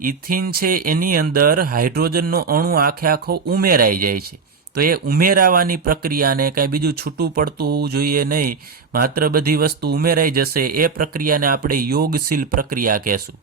ઇથિન છે એની અંદર હાઇડ્રોજનનો અણુ આખો ઉમેરાઈ જાય છે. તો એ ઉમેરાવાની પ્રક્રિયાને કાંઈ બીજું છૂટું પડતું હોવું જોઈએ નહીં, માત્ર બધી વસ્તુ ઉમેરાઈ જશે, એ પ્રક્રિયાને આપણે યોગશીલ પ્રક્રિયા કહેશું.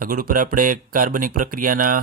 આગળ ઉપર આપણે કાર્બનિક પ્રક્રિયાના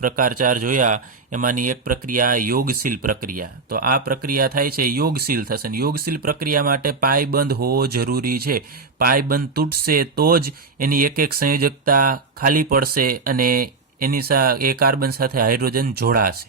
પ્રકાર 4 જોયા, એમાંની એક પ્રક્રિયા યોગશીલ પ્રક્રિયા. તો આ પ્રક્રિયા થાય છે યોગશીલ થશે. યોગશીલ પ્રક્રિયા માટે પાયબંધ હોવો જરૂરી છે. પાયબંધ તૂટશે તો જ એની એક સંયોજકતા ખાલી પડશે અને એની એ કાર્બન સાથે હાઇડ્રોજન જોડાશે.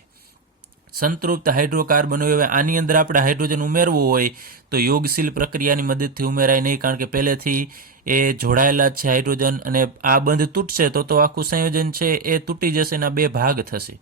સંતૃપ્ત હાઇડ્રોકાર્બન હોય, હવે આની અંદર આપણે હાઇડ્રોજન ઉમેરવું હોય તો યોગશીલ પ્રક્રિયાની મદદથી ઉમેરાય નહીં, કારણ કે પહેલેથી એ જોડાયેલા જ છે હાઇડ્રોજન, અને આ બંધ તૂટશે તો આખું સંયોજન છે એ તૂટી જશે, એના 2 ભાગ થશે.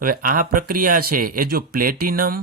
હવે આ પ્રક્રિયા છે એ જો પ્લેટિનમ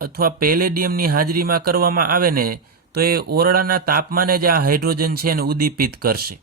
અથવા પેલેડિયમની હાજરીમાં કરવામાં આવે ને તો એ ઓરડાના તાપમાને જ આ હાઇડ્રોજન છે એને ઉદ્દીપિત કરશે.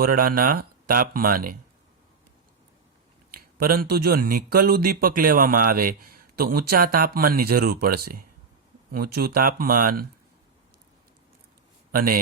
ઓરડાના તાપમાને. પરંતુ જો નિકલ ઉદ્દીપક લેવામાં આવે તો ઊંચા તાપમાનની જરૂર પડશે. ઊંચું તાપમાન અને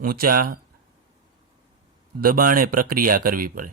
ઊંચા દબાણે પ્રક્રિયા કરવી પડે.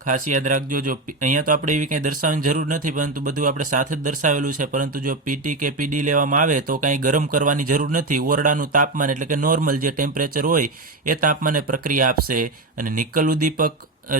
ખાસ યાદ રાખજો, જો અહીંયા તો આપણે એવી કંઈ દર્શાવવાની જરૂર નથી, પરંતુ બધું આપણે સાથે જ દર્શાવેલું છે. પરંતુ જો પીટી કે પીડી લેવામાં આવે તો કાંઈ ગરમ કરવાની જરૂર નથી. ઓરડાનું તાપમાન એટલે કે નોર્મલ જે ટેમ્પરેચર હોય એ તાપમાને પ્રક્રિયા આપશે. અને નિકલ ઉદ્દીપક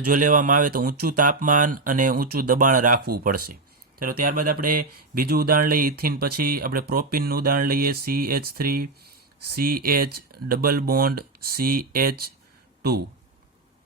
જો લેવામાં આવે તો ઊંચું તાપમાન અને ઊંચું દબાણ રાખવું પડશે. ચાલો ત્યારબાદ આપણે બીજું ઉદાહરણ લઈએ ઇથિન. પછી આપણે પ્રોપિનનું ઉદાહરણ લઈએ. CH3 CH double bond CH2.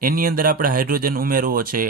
એની અંદર આપણે હાઇડ્રોજન ઉમેરવો છે.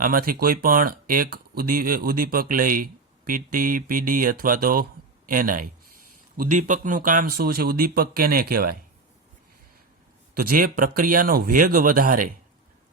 આમાંથી કોઈ પણ એક ઉદ્દીપક લઈ, પીટી, પીડી અથવા તો એનઆઈ. ઉદ્દીપકનું કામ શું છે? ઉદ્દીપક કેને કહેવાય? તો જે પ્રક્રિયાનો વેગ વધારે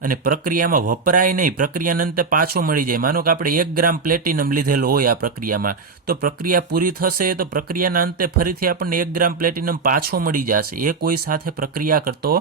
અને પ્રક્રિયામાં વપરાય નહીં, પ્રક્રિયાના અંતે પાછો મળી જાય. માનો કે આપણે 1 ગ્રામ પ્લેટિનમ લીધેલો હોય આ પ્રક્રિયામાં, તો પ્રક્રિયા પૂરી થશે તો પ્રક્રિયાના અંતે ફરીથી આપણને 1 ગ્રામ પ્લેટિનમ પાછો મળી જશે. એ કોઈ સાથે પ્રક્રિયા કરતો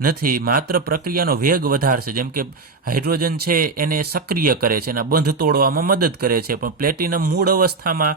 નથી, માત્ર પ્રક્રિયાનો વેગ વધારશે. જેમ કે હાઇડ્રોજન છે એને સક્રિય કરે છે, એના બંધ તોડવામાં મદદ કરે છે, પણ પ્લેટિનમ મૂળ અવસ્થામાં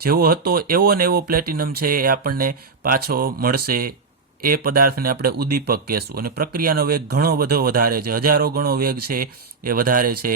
જેવો હતો એવો ને એવો પ્લેટિનમ છે એ આપણને પાછો મળશે. એ પદાર્થને આપણે ઉદ્દીપક કહેશું. અને પ્રક્રિયાનો વેગ ઘણો બધો વધારે છે, હજારો ગણો વેગ છે એ વધારે છે.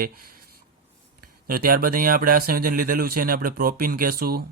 તો ત્યારબાદ અહીંયા આપણે આ સંયોજન લીધેલું છે એને આપણે પ્રોપિન કહેશું.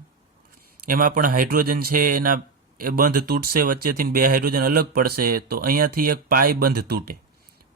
એમાં પણ હાઇડ્રોજન છે એના એ બંધ તૂટશે, વચ્ચેથી 2 હાઇડ્રોજન અલગ પડશે. તો અહીંયાથી એક પાય બંધ તૂટે.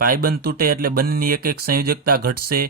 પાય બંધ તૂટે એટલે બંનેની એક સંયોજકતા ઘટશે.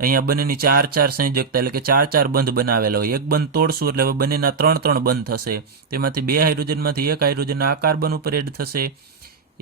અહીંયા બંનેની 4 સંયોજકતા એટલે કે 4 બંધ બનાવેલા હોય. એક બંધ તોડશું એટલે હવે બંનેના 3 બંધ થશે. તેમાંથી 2 હાઇડ્રોજનમાંથી એક હાઇડ્રોજન આ કાર્બન ઉપર એડ થશે,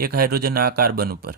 એક હાઇડ્રોજન આ કાર્બન ઉપર.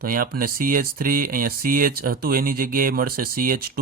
તો અહીંયા આપણને CH3, અહીંયા CH હતું એની જગ્યાએ મળશે CH2.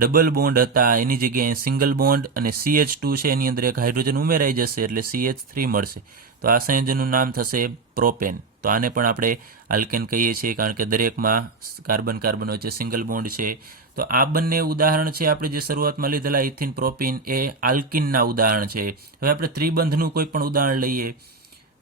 ડબલ બોન્ડ હતા એની જગ્યાએ સિંગલ બોન્ડ, અને CH2 છે એની અંદર એક હાઇડ્રોજન ઉમેરાઈ જશે એટલે CH3 મળશે. તો આ સંયોજનનું નામ થશે પ્રોપેન. તો આને પણ આપણે આલ્કેન કહીએ છીએ, કારણ કે દરેકમાં કાર્બન કાર્બન વચ્ચે સિંગલ બોન્ડ છે. તો આ બંને ઉદાહરણ છે આપણે જે શરૂઆતમાં લીધેલા ઇથિન, પ્રોપિન, એ આલ્કિનના ઉદાહરણ છે. હવે આપણે ત્રિબંધનું કોઈ પણ ઉદાહરણ લઈએ.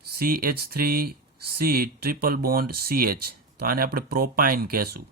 CH3C triple bond CH. તો આને આપણે પ્રોપાઇન કહેશું.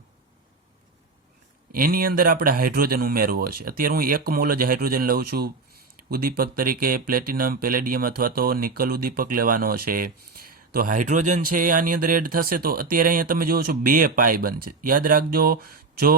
એની અંદર આપણે હાઇડ્રોજન ઉમેરવો છે. અત્યારે હું 1 મોલ જ હાઇડ્રોજન લઉં છું. ઉદ્દીપક તરીકે પ્લેટિનમ, પેલેડિયમ અથવા તો નિકલ ઉદ્દીપક લેવાનો છે. તો હાઇડ્રોજન છે આની અંદર એડ થશે. તો અત્યારે અહીંયા તમે જુઓ છો 2 પાય બંધ છે. યાદ રાખજો, જો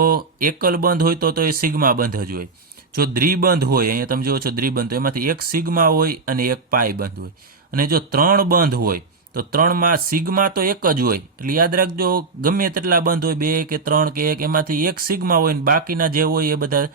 એકલ બંધ હોય તો એ સિગ્મા બંધ જ હોય. જો દ્વિબંધ હોય, અહીંયા તમે જુઓ છો દ્વિબંધ, તો એમાંથી એક સિગ્મા હોય અને એક પાય બંધ હોય. અને જો 3 બંધ હોય તો 3માં સિગ્મા તો એક જ હોય. એટલે યાદ રાખજો, ગમે તેટલા બંધ હોય, 2 કે 3 કે 1, એમાંથી એક સિગ્મા હોય ને બાકીના જે હોય એ બધા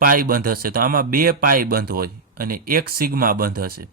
પાય બંધ હશે. તો આમાં 2 પાય બંધ હોય અને એક સિગ્મા બંધ હશે.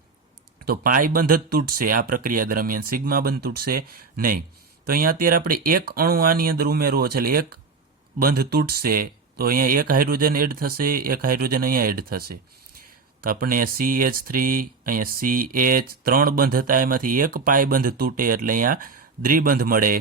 તો પાય બંધ જ તૂટશે આ પ્રક્રિયા દરમિયાન, સિગ્મા બંધ તૂટશે નહીં. તો અહીંયા અત્યારે આપણે એક અણુ આની અંદર ઉમેરવો છે એટલે એક બંધ તૂટશે તો અહીંયા એક હાઇડ્રોજન એડ થશે, એક હાઇડ્રોજન અહીંયા એડ થશે. તો આપણને CH3, અહીંયા CH 3 બંધ હતા, એમાંથી એક પાઈ બંધ તૂટે એટલે અહીંયા દ્વિબંધ મળે,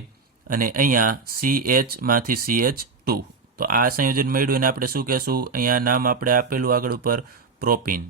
અને અહીંયા CH માંથી CH2. તો આ સંયોજન મળ્યું એને આપણે શું કહેશું? અહીંયા નામ આપણે આપેલું આગળ ઉપર પ્રોપીન.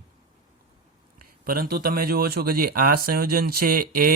પરંતુ તમે જુઓ છો કે જે આ સંયોજન છે એ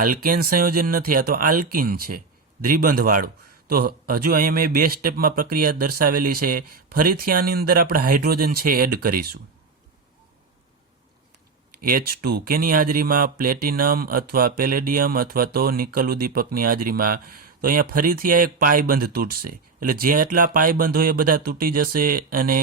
આલ્કેન સંયોજન નથી, આ તો આલ્કીન છે, દ્વિબંધવાળું. તો હજુ અહીંયા મેં 2 સ્ટેપમાં પ્રક્રિયા દર્શાવેલી છે. ફરીથી આની અંદર આપણે હાઇડ્રોજન છે એડ કરીશું, H2, કેની હાજરીમાં? પ્લેટિનમ અથવા પેલેડિયમ અથવા તો નિકલ ઉદ્દીપકની હાજરીમાં. તો અહીંયા ફરીથી આ એક પાયબંધ તૂટશે, એટલે જે એટલા પાયબંધ હોય એ બધા તૂટી જશે અને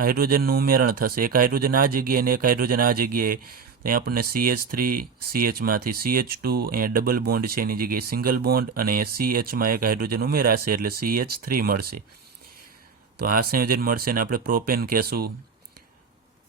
હાઇડ્રોજનનું ઉમેરણ થશે. એક હાઇડ્રોજન આ જગ્યાએ અને એક હાઇડ્રોજન આ જગ્યાએ. તો અહીંયા આપણને CH3, CH માંથી CH2, અહીંયા ડબલ બોન્ડ છે એની જગ્યાએ સિંગલ બોન્ડ, અને CHમાં એક હાઇડ્રોજન ઉમેરાશે એટલે CH3 મળશે. તો આ સંયોજન મળશે ને આપણે પ્રોપેન કહેશું.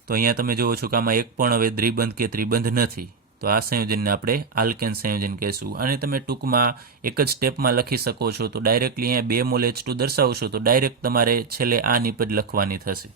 તો અહીંયા તમે જુઓ છો કે આમાં એક પણ હવે દ્વિબંધ કે ત્રિબંધ નથી, તો આ સંયોજનને આપણે આલ્કેન સંયોજન કહેશું. અને તમે ટૂંકમાં એક જ સ્ટેપમાં લખી શકો છો. તો ડાયરેક્ટલી અહીંયા 2 મોલ H2 દર્શાવશો તો ડાયરેક્ટ તમારે છેલ્લે આ નિપજ લખવાની થશે.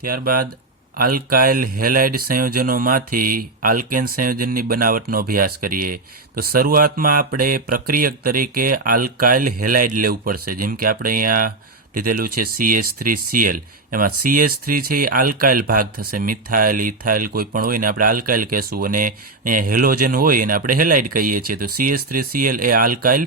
ત્યારબાદ આલ્કાઇલ હેલાઇડ સંયોજનોમાંથી આલ્કેન સંયોજનની બનાવટનો અભ્યાસ કરીએ. તો શરૂઆતમાં આપણે પ્રક્રિયક તરીકે આલ્કાઇલ હેલાઇડ લેવું પડશે. જેમ કે આપણે અહીંયા લીધેલું છે CH3Cl, એમાં CH3 છે એ આલ્કાઇલ ભાગ થશે. મિથાઇલ, ઇથાઇલ કોઈ પણ હોય ને આપણે આલ્કાઇલ કહેશું, અને અહીંયા હેલોજન હોય એને આપણે હેલાઇડ કહીએ છીએ. તો CH3Cl એ આલ્કાઇલ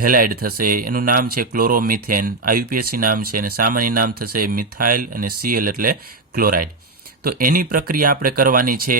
હેલાઇડ થશે. એનું નામ છે ક્લોરોમિથેન, IUPAC નામ છે, અને સામાન્ય નામ થશે મિથાઇલ, અને Cl એટલે ક્લોરાઇડ. તો એની પ્રક્રિયા આપણે કરવાની છે.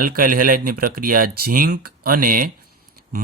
આલ્કાઇલ હેલાઇડની પ્રક્રિયા ઝીંક અને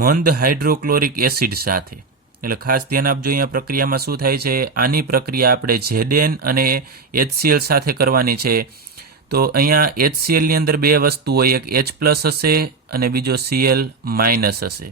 મંદ હાઇડ્રોક્લોરિક એસિડ સાથે. એટલે ખાસ ધ્યાન આપજો, અહીંયા પ્રક્રિયામાં શું થાય છે, આની પ્રક્રિયા આપણે Zn અને HCl સાથે કરવાની છે. તો અહીંયા HCl ની અંદર 2 વસ્તુ હોય, એક H+ હશે અને બીજો Cl- હશે.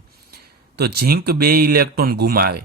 તો ઝીંક 2 ઇલેક્ટ્રોન ગુમાવે.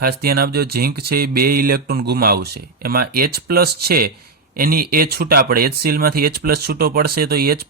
ખાસ ધ્યાન આપજો, ઝીંક છે એ 2 ઇલેક્ટ્રોન ગુમાવશે. એમાં H+ છે એની એ છૂટા પડે, HCl માંથી H+ છૂટો પડશે તો H+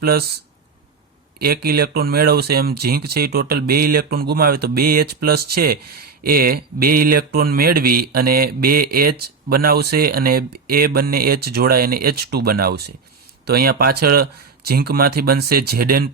1 ઇલેક્ટ્રોન મેળવશે. એમ ઝીંક છે એ ટોટલ 2 ઇલેક્ટ્રોન ગુમાવે, તો 2 H+ છે એ 2 ઇલેક્ટ્રોન મેળવી અને 2 H બનાવશે, અને એ બંને H જોડાય અને H2 બનાવશે. તો અહીંયા પાછળ ઝીંકમાંથી બનશે Zn+,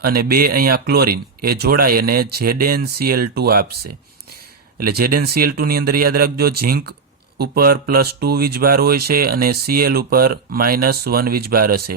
અને 2 અહીંયા ક્લોરીન એ જોડાય અને ZnCl2 આપશે. એટલે ZnCl2 ની અંદર યાદ રાખજો, ઝીંક ઉપર +2 વીજભાર હોય છે અને Cl ઉપર -1 વીજભાર હશે.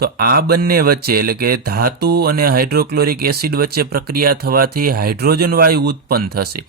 તો આ બંને વચ્ચે એટલે કે ધાતુ અને હાઇડ્રોક્લોરિક એસિડ વચ્ચે પ્રક્રિયા થવાથી હાઇડ્રોજન વાયુ ઉત્પન્ન થશે.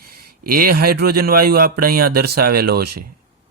એ હાઇડ્રોજન વાયુ આપણે અહીંયા દર્શાવેલો છે,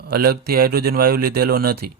અલગથી હાઇડ્રોજન વાયુ લીધેલો નથી.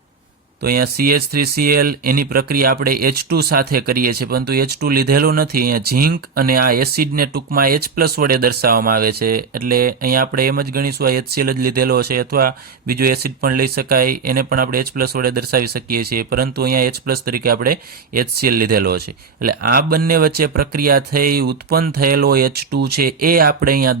તો અહીંયા CH3Cl એની પ્રક્રિયા આપણે H2 સાથે કરીએ છીએ, પરંતુ H2 લીધેલો નથી. અહીંયા ઝીંક અને આ એસિડને ટૂંકમાં H+ વડે દર્શાવવામાં આવે છે. એટલે અહીંયા આપણે એમ જ ગણીશું આ HCl જ લીધેલો છે, અથવા બીજો એસિડ પણ લઈ શકાય, એને પણ આપણે H+ વડે દર્શાવી શકીએ છીએ, પરંતુ અહીંયા H+ તરીકે આપણે HCl લીધેલો છે. એટલે આ બંને વચ્ચે પ્રક્રિયા થઈ ઉત્પન્ન થયેલો H2 છે એ આપણે અહીંયા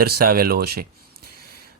દર્શાવેલો છે.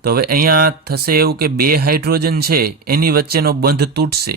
તો હવે અહીંયા થશે એવું કે 2 હાઇડ્રોજન છે એની વચ્ચેનો બંધ તૂટશે.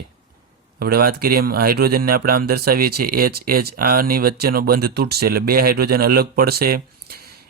આપણે વાત કરીએ એમ હાઇડ્રોજનને આપણે આમ દર્શાવીએ છીએ H આની વચ્ચેનો બંધ તૂટશે, એટલે 2 હાઇડ્રોજન અલગ પડશે.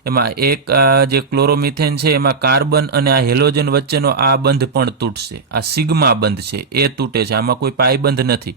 એમાં એક જે ક્લોરોમિથેન છે એમાં કાર્બન અને આ હેલોજન વચ્ચેનો આ બંધ પણ તૂટશે. આ સિગ્મા બંધ છે એ તૂટે છે, આમાં કોઈ પાઈ બંધ નથી.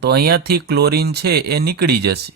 તો અહીંયાથી ક્લોરીન છે એ નીકળી જશે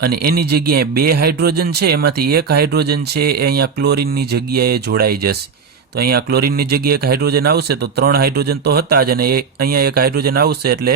અને એની જગ્યાએ 2 હાઇડ્રોજન છે એમાંથી એક હાઇડ્રોજન છે એ અહીંયા ક્લોરીનની જગ્યાએ જોડાઈ જશે. તો અહીંયા ક્લોરીનની જગ્યાએ એક હાઇડ્રોજન આવશે તો 3 હાઇડ્રોજન તો હતા જ, અને અહીંયા એક હાઇડ્રોજન આવશે એટલે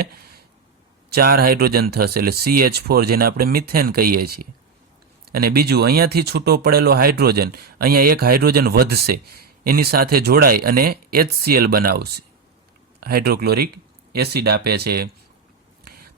4 હાઇડ્રોજન થશે, એટલે CH4 જેને આપણે મિથેન કહીએ છીએ. અને બીજું અહીંયાથી છૂટો પડેલો હાઇડ્રોજન, અહીંયા એક હાઇડ્રોજન વધશે, એની સાથે જોડાઈ અને HCl બનાવશે, હાઇડ્રોક્લોરિક એસિડ આપે છે.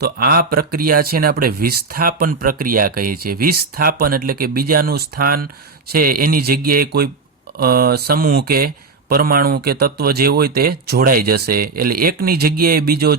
તો આ પ્રક્રિયા છે ને આપણે વિસ્થાપન પ્રક્રિયા કહીએ છીએ. વિસ્થાપન એટલે કે બીજાનું સ્થાન છે એની જગ્યાએ કોઈ સમૂહ કે પરમાણુ કે તત્વ જે હોય તે જોડાઈ જશે, એટલે એકની જગ્યાએ બીજો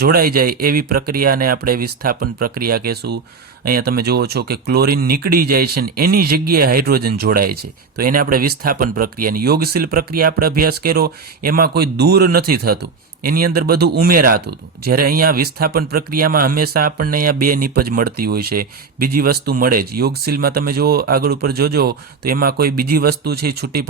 જોડાઈ જાય એવી પ્રક્રિયાને આપણે વિસ્થાપન પ્રક્રિયા કહેશું. અહીંયા તમે જુઓ છો કે ક્લોરીન નીકળી જાય છે ને એની જગ્યાએ હાઇડ્રોજન જોડાય છે, તો એને આપણે વિસ્થાપન પ્રક્રિયાની યોગશીલ પ્રક્રિયા આપણે અભ્યાસ કર્યો, એમાં કોઈ દૂર નથી થતું. એની અંદર બધું ઉમેરાતું હતું. જ્યારે અહીંયા વિસ્થાપન પ્રક્રિયામાં હંમેશા આપણને અહીંયા 2 નિપજ મળતી હોય છે, બીજી વસ્તુ મળે જ. યોગશીલમાં તમે જો આગળ ઉપર જોજો તો એમાં કોઈ બીજી વસ્તુ છે છૂટી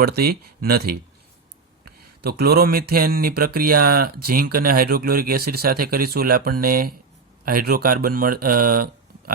પડતી નથી. તો ક્લોરોમિથેનની પ્રક્રિયા ઝીંક અને હાઇડ્રોક્લોરિક એસિડ સાથે કરીશું એટલે આપણને હાઇડ્રોકાર્બન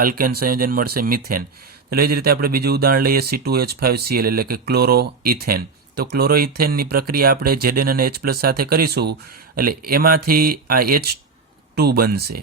આલ્કેન સંયોજન મળશે મિથેન. એટલે એ જ રીતે આપણે બીજું ઉદાહરણ લઈએ C2H5Cl એટલે કે ક્લોરોઇથેન. તો ક્લોરોઇથેનની પ્રક્રિયા આપણે Zn અને H+ સાથે કરીશું એટલે એમાંથી આ H2 બનશે.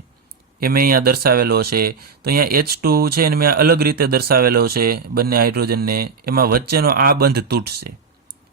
એ મેં અહીંયા દર્શાવેલો છે. તો અહીંયા H2 છે અને મેં અલગ રીતે દર્શાવેલો છે બંને હાઇડ્રોજનને. એમાં વચ્ચેનો આ બંધ તૂટશે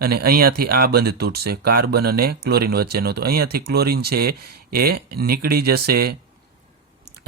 અને અહીંયાથી આ બંધ તૂટશે કાર્બન અને ક્લોરિન વચ્ચેનો. તો અહીંયાથી ક્લોરિન છે એ નીકળી જશે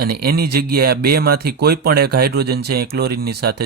અને એની જગ્યાએ 2માંથી કોઈ પણ એક હાઇડ્રોજન છે એ ક્લોરિનની સાથે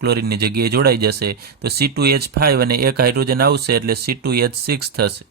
ક્લોરિનની જગ્યાએ જોડાઈ જશે. તો C2H5 અને એક હાઇડ્રોજન આવશે એટલે C2H6 થશે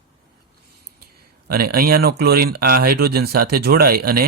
અને અહીંયાનો ક્લોરિન આ હાઇડ્રોજન સાથે જોડાય અને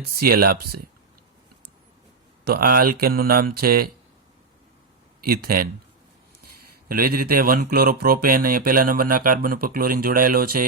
HCl આપશે. તો આ આલ્કેનનું નામ છે ઇથેન. એટલે એ જ રીતે 1-ક્લોરોપ્રોપેન, એ પહેલા નંબરના કાર્બન ઉપર ક્લોરિન જોડાયેલો છે.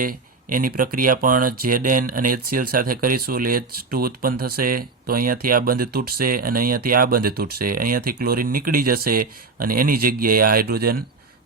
એની પ્રક્રિયા પણ Zn અને HCl સાથે કરીશું એટલે H2 ઉત્પન્ન થશે. તો અહીંયાથી આ બંધ તૂટશે અને અહીંયાથી આ બંધ તૂટશે. અહીંયાથી ક્લોરિન નીકળી જશે અને એની જગ્યાએ આ હાઇડ્રોજન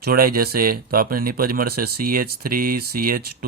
જોડાઈ જશે. તો આપણને નિપજ મળશે CH3, CH2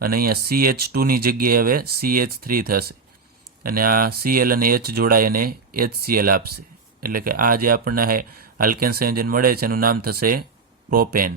અને અહીંયા CH2ની જગ્યાએ હવે CH3 થશે અને આ Cl અને H જોડાય અને HCl આપશે. એટલે કે આ જે આપણને આલ્કેન સંયોજન મળે છે એનું નામ થશે પ્રોપેન.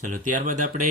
ચલો ત્યારબાદ આપણે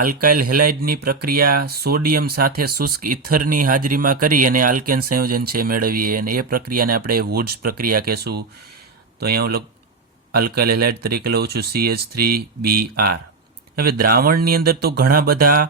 આલ્કાઇલ હેલાઇડની પ્રક્રિયા સોડિયમ સાથે શુષ્ક ઇથરની હાજરીમાં કરી અને આલ્કેન સંયોજન છે મેળવીએ અને એ પ્રક્રિયાને આપણે વુડ્સ પ્રક્રિયા કહેશું. તો અહીંયા હું આલ્કાઇલ હેલાઇડ તરીકે લઉં છું CH3Br. હવે દ્રાવણની અંદર તો ઘણા બધા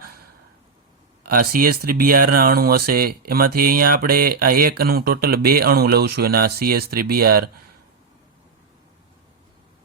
આ CH3Br ના અણુ હશે. એમાંથી અહીંયા આપણે આ એક અણુ ટોટલ 2 અણુ લઉં છું એના CH3Br.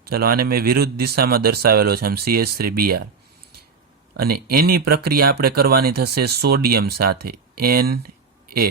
ચલો આને મેં વિરુદ્ધ દિશામાં દર્શાવેલો છે આમ CH3Br અને એની પ્રક્રિયા આપણે કરવાની થશે સોડિયમ સાથે Na.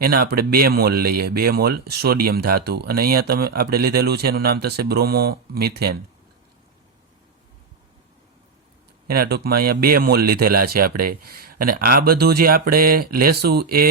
એના આપણે 2 મોલ લઈએ, 2 મોલ સોડિયમ ધાતુ અને અહીંયા આપણે લીધેલું છે એનું નામ થશે બ્રોમોમિથેન. એના ટૂંકમાં અહીંયા 2 મોલ લીધેલા છે આપણે અને આ બધું જે આપણે લેશું એ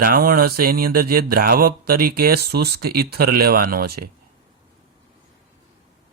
દ્રાવણ હશે એની અંદર જે દ્રાવક તરીકે શુષ્ક ઇથર લેવાનો છે.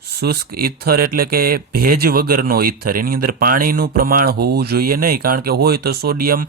શુષ્ક ઇથર એટલે કે ભેજ વગરનો ઇથર. એની અંદર પાણીનું પ્રમાણ હોવું જોઈએ નહીં, કારણ કે હોય તો સોડિયમ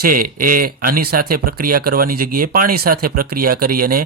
છે એ આની સાથે પ્રક્રિયા કરવાની જગ્યાએ પાણી સાથે પ્રક્રિયા કરી અને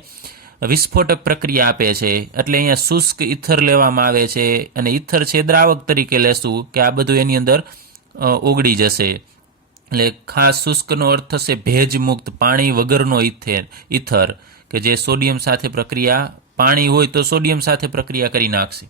વિસ્ફોટક પ્રક્રિયા આપે છે. એટલે અહીંયા શુષ્ક ઇથર લેવામાં આવે છે અને ઇથર છે દ્રાવક તરીકે લેશું કે આ બધું એની અંદર ઓગળી જશે. એટલે ખાસ શુષ્કનો અર્થ થશે ભેજ મુક્ત, પાણી વગરનો ઇથર કે જે સોડિયમ સાથે પ્રક્રિયા, પાણી હોય તો સોડિયમ સાથે પ્રક્રિયા કરી નાખશે.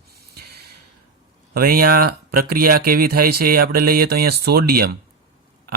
હવે અહીંયા પ્રક્રિયા કેવી થાય છે એ આપણે લઈએ તો અહીંયા સોડિયમ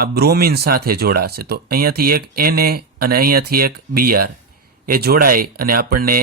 આ બ્રોમિન સાથે જોડાશે. તો અહીંયાથી એક Na અને અહીંયાથી એક Br એ જોડાય અને આપણને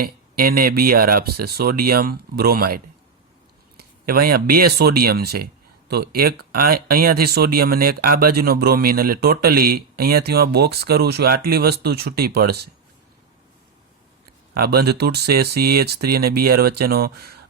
NaBr આપશે, સોડિયમ બ્રોમાઇડ. એવા અહીંયા 2 સોડિયમ છે તો એક અહીંયાથી સોડિયમ અને એક આ બાજુનો બ્રોમિન એટલે ટોટલી અહીંયાથી હું બોક્સ કરું છું આટલી વસ્તુ છૂટી પડશે. આ બંધ તૂટશે CH3 અને Br વચ્ચેનો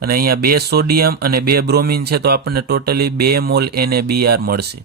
અને અહીંયા 2 સોડિયમ અને 2 બ્રોમિન છે તો આપણને ટોટલી 2 મોલ NaBr મળશે.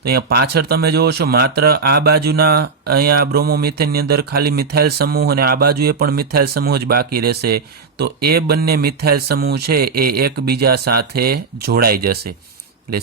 તો અહીંયા પાછળ તમે જોવો છો માત્ર આ બાજુના અહીંયા બ્રોમોમિથેનની અંદર ખાલી મિથાઇલ સમૂહ અને આ બાજુએ પણ મિથાઇલ સમૂહ જ બાકી રહેશે. તો એ બંને મિથાઇલ સમૂહ છે એ એકબીજા સાથે જોડાઈ જશે એટલે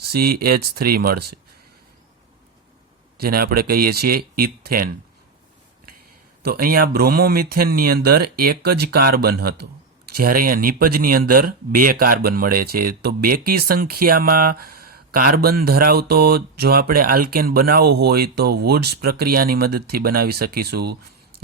CH3 મળશે, જેને આપણે કહીએ છીએ ઇથેન. તો અહીંયા બ્રોમોમિથેનની અંદર એક જ કાર્બન હતો, જ્યારે અહીંયા નિપજની અંદર 2 કાર્બન મળે છે. તો બેકી સંખ્યામાં કાર્બન ધરાવતો જો આપણે આલ્કેન બનાવવો હોય તો વુડ્સ પ્રક્રિયાની મદદથી બનાવી શકીશું.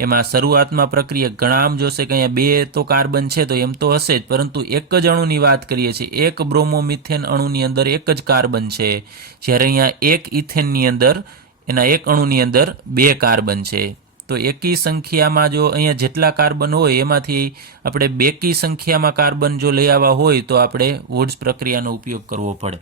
એમાં શરૂઆતમાં પ્રક્રિયા ઘણા આમ જોશે કે અહીંયા 2 તો કાર્બન છે તો એમ તો હશે જ, પરંતુ એક જ અણુની વાત કરીએ છીએ. એક બ્રોમોમિથેન અણુની અંદર એક જ કાર્બન છે, જ્યારે અહીંયા એક ઇથેનની અંદર એના એક અણુની અંદર 2 કાર્બન છે. તો એકી સંખ્યામાં જો અહીંયા જેટલા કાર્બન હોય એમાંથી આપણે બેકી સંખ્યામાં કાર્બન જો લઈ આવવા હોય તો આપણે વુડ્સ પ્રક્રિયાનો ઉપયોગ કરવો પડે.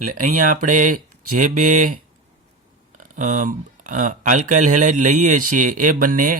એટલે અહીંયા આપણે જે 2 આલ્કાઇલ હેલાઇડ લઈએ છીએ એ બંને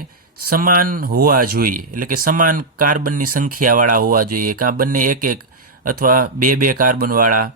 સમાન હોવા જોઈએ, એટલે કે સમાન કાર્બનની સંખ્યાવાળા હોવા જોઈએ, કાં બંને એક એક અથવા બે કાર્બનવાળા.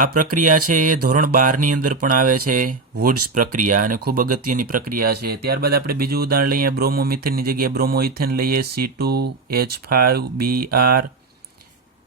આ પ્રક્રિયા છે એ ધોરણ 12ની અંદર પણ આવે છે, વુડ્સ પ્રક્રિયા, અને ખૂબ અગત્યની પ્રક્રિયા છે. ત્યારબાદ આપણે બીજું ઉદાહરણ લઈએ, બ્રોમોમિથેનની જગ્યાએ બ્રોમોઇથેન લઈએ, C2H5Br.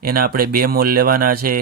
એના આપણે 2 મોલ લેવાના છે,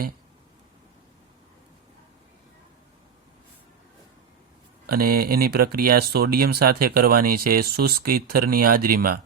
અને એની પ્રક્રિયા સોડિયમ સાથે કરવાની છે શુષ્ક ઇથરની હાજરીમાં.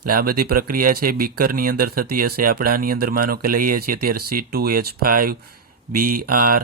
એટલે આ બધી પ્રક્રિયા છે બીકરની અંદર થતી હશે. આપણે આની અંદર માનો કે લઈએ છીએ ત્યારે C2H5Br,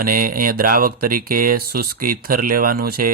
અને અહીંયા દ્રાવક તરીકે શુષ્ક ઇથર લેવાનું છે,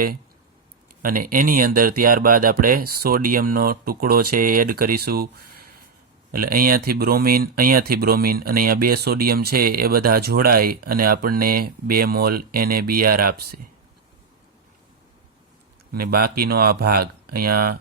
અને એની અંદર ત્યારબાદ આપણે સોડિયમનો ટુકડો છે એડ કરીશું. એટલે અહીંયાથી બ્રોમિન, અહીંયાથી બ્રોમિન, અને અહીંયા 2 સોડિયમ છે એ બધા જોડાઈ અને આપણને 2 મોલ NaBr આપશે. અને બાકીનો આ ભાગ અહીંયા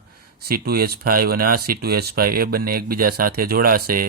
C2H5 અને આ C2H5 એ બંને એકબીજા સાથે જોડાશે,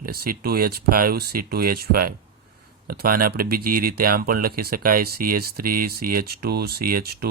એટલે C2H5, અથવા આને આપણે બીજી રીતે આમ પણ લખી શકાય, CH3, CH2, CH2,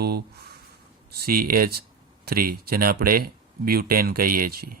CH3, જેને આપણે બ્યુટેન કહીએ છીએ.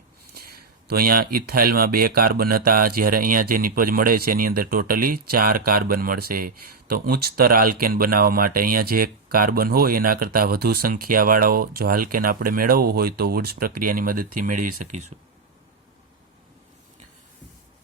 તો અહીંયા ઇથાઇલમાં 2 કાર્બન હતા, જ્યારે અહીંયા જે નિપજ મળે છે એની અંદર ટોટલી 4 કાર્બન મળશે. તો ઉચ્ચતર આલ્કેન બનાવવા માટે અહીંયા જે કાર્બન હોય એના કરતાં વધુ સંખ્યાવાળાઓ જો આલ્કેન આપણે મેળવવું હોય તો વુડ્સ પ્રક્રિયાની મદદથી મેળવી શકીશું.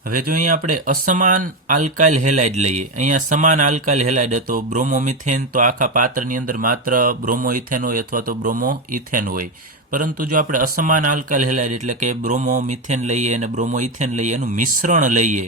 હવે જો અહીંયા આપણે અસમાન આલ્કાઇલ હેલાઇડ લઈએ, અહીંયા સમાન આલ્કાઇલ હેલાઇડ હતો બ્રોમોમિથેન, તો આખા પાત્રની અંદર માત્ર બ્રોમોઇથેન હોય અથવા તો બ્રોમોઇથેન હોય. પરંતુ જો આપણે અસમાન આલ્કાઇલ હેલાઇડ એટલે કે બ્રોમોમિથેન લઈએ અને બ્રોમોઇથેન લઈએ, એનું મિશ્રણ લઈએ,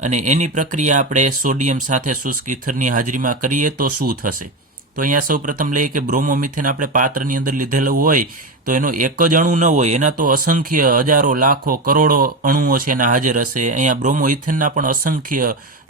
અને એની પ્રક્રિયા આપણે સોડિયમ સાથે શુષ્ક ઇથરની હાજરીમાં કરીએ તો શું થશે? તો અહીંયા સૌ પ્રથમ લઈએ કે બ્રોમોમિથેન આપણે પાત્રની અંદર લીધેલું હોય તો એનો એક જ અણુ ન હોય, એના તો અસંખ્ય હજારો લાખો કરોડો અણુઓ છે એના હાજર હશે. અહીંયા બ્રોમોઇથેનના પણ અસંખ્ય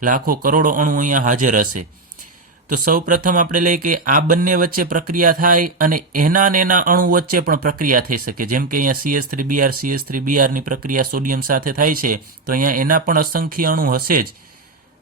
લાખો કરોડો અણુ અહીંયા હાજર હશે. તો સૌ પ્રથમ આપણે લઈએ કે આ બંને વચ્ચે પ્રક્રિયા થાય અને એના ને એના અણુ વચ્ચે પણ પ્રક્રિયા થઈ શકે. જેમ કે અહીંયા CH3Br ની પ્રક્રિયા સોડિયમ સાથે થાય છે, તો અહીંયા એના પણ અસંખ્ય અણુ હશે જ.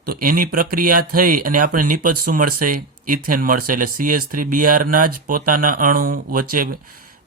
તો એની પ્રક્રિયા થઈ અને આપણે નિપજ શું મળશે? ઇથેન મળશે. એટલે CH3Br ના જ પોતાના અણુ વચ્ચે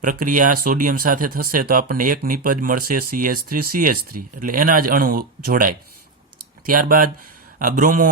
પ્રક્રિયા સોડિયમ સાથે થશે તો આપણને એક નિપજ મળશે CH3CH3, એટલે એના જ અણુ જોડાય. ત્યારબાદ આ બ્રોમો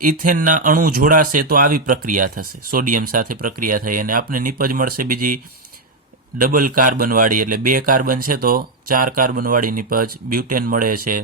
ઇથેનના અણુ જોડાશે તો આવી પ્રક્રિયા થશે, સોડિયમ સાથે પ્રક્રિયા થઈ અને આપણે નિપજ મળશે બીજી ડબલ કાર્બનવાળી, એટલે 2 કાર્બન છે તો 4 કાર્બનવાળી નિપજ બ્યુટેન મળે છે.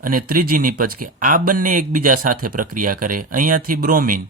અને ત્રીજી નિપજ કે આ બંને એકબીજા સાથે પ્રક્રિયા કરે, અહીંયાથી બ્રોમિન,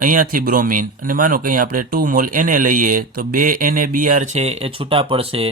અહીંયાથી બ્રોમિન, અને માનો કે અહીંયા આપણે 2 મોલ Na લઈએ તો 2 NaBr છે એ છૂટા પડશે.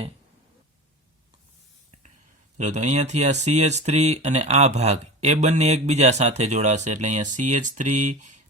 ચલો, તો અહીંયાથી આ CH3 અને આ ભાગ એ બંને એકબીજા સાથે જોડાશે, એટલે અહીંયા CH3,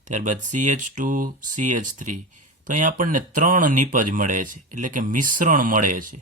ત્યારબાદ CH2, CH3. તો અહીંયા આપણને 3 નિપજ મળે છે, એટલે કે મિશ્રણ મળે છે,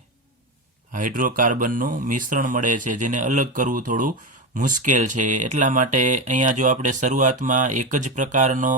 હાઇડ્રોકાર્બનનું મિશ્રણ મળે છે, જેને અલગ કરવું થોડું મુશ્કેલ છે. એટલા માટે અહીંયા જો આપણે શરૂઆતમાં એક જ પ્રકારનો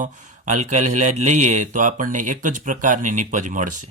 આલ્કાઇલ હેલાઇડ લઈએ તો આપણને એક જ પ્રકારની નિપજ મળશે.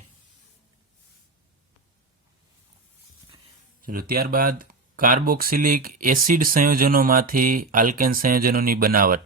ચલો, ત્યારબાદ કાર્બોક્સિલિક એસિડ સંયોજનોમાંથી આલ્કેન સંયોજનોની બનાવટ.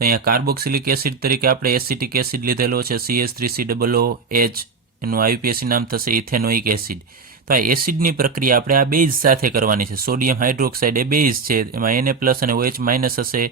અહીંયા કાર્બોક્સિલિક એસિડ તરીકે આપણે એસિટિક એસિડ લીધેલો છે CH3COOH, એનું IUPAC નામ થશે ઇથેનોઇક એસિડ. તો આ એસિડની પ્રક્રિયા આપણે આ બેઝ સાથે કરવાની છે. સોડિયમ હાઇડ્રોક્સાઇડ એ બેઝ છે, એમાં Na+ અને OH- હશે.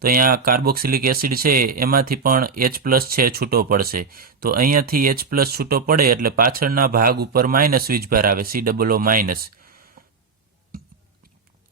તો અહીંયા કાર્બોક્સિલિક એસિડ છે એમાંથી પણ H+ છે છૂટો પડશે. તો અહીંયાથી H+ છૂટો પડે એટલે પાછળના ભાગ ઉપર માઇનસ વીજભાર આવે, COO-.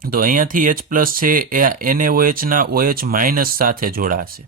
તો અહીંયાથી H+ છે એ NaOH ના OH- સાથે જોડાશે.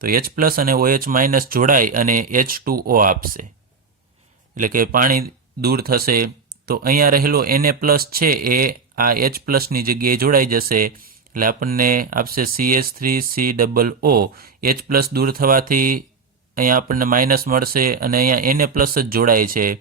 તો H+ અને OH- જોડાઈ અને H2O આપશે, એટલે કે પાણી દૂર થશે. તો અહીંયા રહેલો Na+ છે એ આ H+ ની જગ્યાએ જોડાઈ જશે, એટલે આપણને આપશે CH3COO. H+ દૂર થવાથી અહીંયા આપણને માઇનસ મળશે અને અહીંયા Na+ જ જોડાય છે,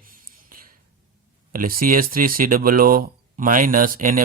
એટલે CH3COO- Na+, જેને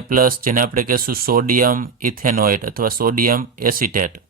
આપણે કહીશું સોડિયમ ઇથેનોએટ અથવા સોડિયમ એસિટેટ.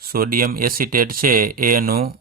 સોડિયમ એસિટેટ છે એનું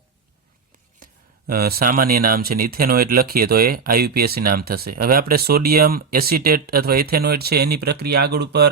સામાન્ય નામ છે, ને ઇથેનોએટ લખીએ તો એ IUPAC નામ થશે. હવે આપણે સોડિયમ એસિટેટ અથવા ઇથેનોએટ છે એની પ્રક્રિયા આગળ ઉપર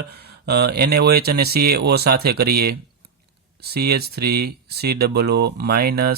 NaOH અને CaO સાથે કરીએ. CH3COO- Na+,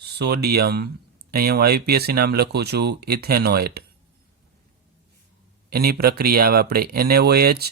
સોડિયમ અહીંયા હું IUPAC નામ લખું છું ઇથેનોએટ. એની પ્રક્રિયા આવે આપણે NaOH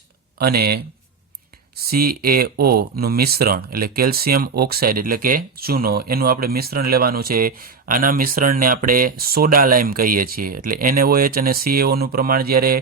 અને CaO નું મિશ્રણ એટલે કેલ્શિયમ ઓક્સાઇડ એટલે કે ચૂનો એનું આપણે મિશ્રણ લેવાનું છે. આના મિશ્રણને આપણે સોડા લાઇમ કહીએ છીએ. એટલે NaOH અને CaO નું પ્રમાણ જ્યારે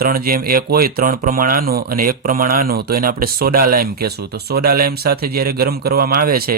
3:1 હોય, 3 પ્રમાણ આનું અને 1 પ્રમાણ આનું, તો એને આપણે સોડા લાઇમ કહેશું. તો સોડા લાઇમ સાથે જ્યારે ગરમ કરવામાં આવે છે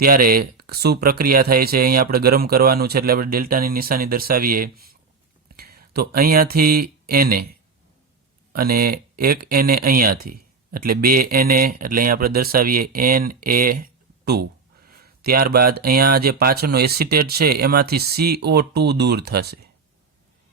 ત્યારે શું પ્રક્રિયા થાય છે, અહીંયા આપણે ગરમ કરવાનું છે એટલે આપણે ડેલ્ટાની નિશાની દર્શાવીએ. તો અહીંયાથી Na અને એક Na અહીંયાથી એટલે 2 Na એટલે અહીંયા આપણે દર્શાવીએ Na2. ત્યારબાદ અહીંયા જે પાછળનો એસિટેટ છે એમાંથી CO2 દૂર થશે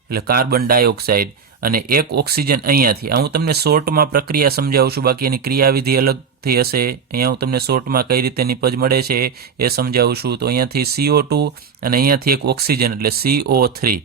એટલે કાર્બન ડાયોક્સાઇડ, અને એક ઓક્સિજન અહીંયાથી. આ હું તમને શોર્ટમાં પ્રક્રિયા સમજાવું છું, બાકી એની ક્રિયાવિધિ અલગથી હશે. અહીંયા હું તમને શોર્ટમાં કઈ રીતે નિપજ મળે છે એ સમજાવું છું. તો અહીંયાથી CO2 અને અહીંયાથી એક ઓક્સિજન એટલે CO3.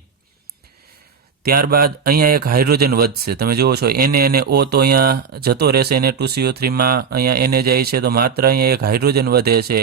ત્યારબાદ અહીંયા એક હાઇડ્રોજન વધશે. તમે જુઓ છો Na અને O તો અહીંયા જતો રહેશે, Na2CO3માં અહીંયા Na જાય છે, તો માત્ર અહીંયા એક હાઇડ્રોજન વધે છે.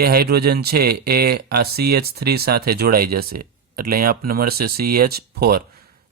એ હાઇડ્રોજન છે એ આ CH3 સાથે જોડાઈ જશે એટલે અહીંયા આપણને મળશે CH4,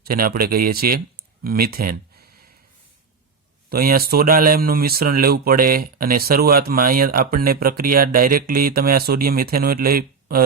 જેને આપણે કહીએ છીએ મિથેન. તો અહીંયા સોડા લાઇમનું મિશ્રણ લેવું પડે, અને શરૂઆતમાં અહીંયા આપણને પ્રક્રિયા ડાયરેક્ટલી તમે આ સોડિયમ ઇથેનોએટ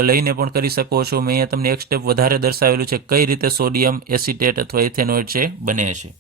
લઈને પણ કરી શકો છો. મેં અહીંયા તમને એક સ્ટેપ વધારે દર્શાવેલું છે કઈ રીતે સોડિયમ એસિટેટ અથવા ઇથેનોએટ છે બને છે.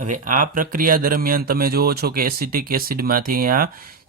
હવે આ પ્રક્રિયા દરમિયાન તમે જુઓ છો કે એસિટિક એસિડમાંથી અહીંયા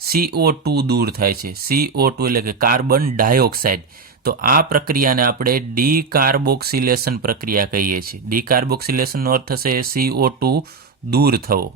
CO2 દૂર થાય છે. CO2 એટલે કે કાર્બન ડાયોક્સાઇડ. તો આ પ્રક્રિયાને આપણે ડીકાર્બોક્સિલેશન પ્રક્રિયા કહીએ છીએ. ડીકાર્બોક્સિલેશનનો અર્થ થશે CO2 દૂર થવો.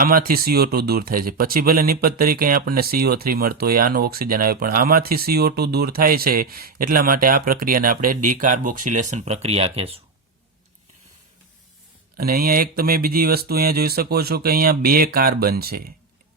આમાંથી CO2 દૂર થાય છે. પછી ભલે નિપજ તરીકે આપણને CO3 મળતો હોય, આનો ઓક્સિજન આવે, પણ આમાંથી CO2 દૂર થાય છે એટલા માટે આ પ્રક્રિયાને આપણે ડીકાર્બોક્સિલેશન પ્રક્રિયા કહેશું. અને અહીંયા એક તમે બીજી વસ્તુ અહીંયા જોઈ શકો છો કે અહીંયા 2 કાર્બન છે.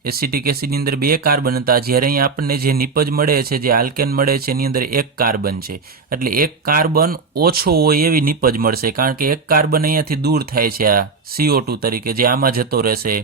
એસિટિક એસિડની અંદર 2 કાર્બન હતા, જ્યારે અહીંયા આપણને જે નિપજ મળે છે, જે આલ્કેન મળે છે, એની અંદર 1 કાર્બન છે. એટલે 1 કાર્બન ઓછો હોય એવી નિપજ મળશે, કારણ કે 1 કાર્બન અહીંયાથી દૂર થાય છે આ CO2 તરીકે, જે આમાં જતો રહેશે.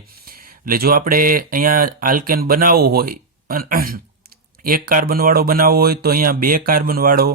એટલે જો આપણે અહીંયા આલ્કેન બનાવવું હોય, 1 કાર્બનવાળો બનાવવો હોય તો અહીંયા 2 કાર્બનવાળો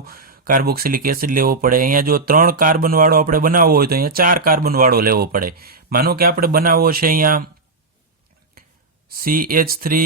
કાર્બોક્સિલિક એસિડ લેવો પડે. અહીંયા જો 3 કાર્બનવાળો આપણે બનાવવો હોય તો અહીંયા 4 કાર્બનવાળો લેવો પડે. માનો કે આપણે બનાવવો છે અહીંયા CH3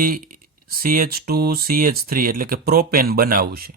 CH2 CH3 એટલે કે પ્રોપેન બનાવવું છે,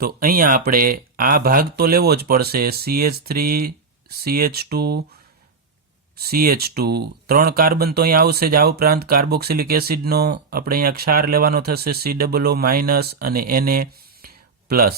તો અહીંયા આપણે આ ભાગ તો લેવો જ પડશે. CH3 CH2 CH2 3 કાર્બન તો અહીંયા આવશે જ. આ ઉપરાંત કાર્બોક્સિલિક એસિડનો આપણે અહીંયા ક્ષાર લેવાનો થશે COO- અને Na+.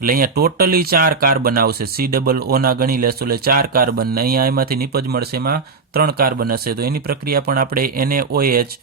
એટલે અહીંયા ટોટલી 4 કાર્બન આવશે. COO ના ગણી લેશું એટલે 4 કાર્બન, અહીંયા એમાંથી નિપજ મળશે, એમાં 3 કાર્બન હશે. તો એની પ્રક્રિયા પણ આપણે NaOH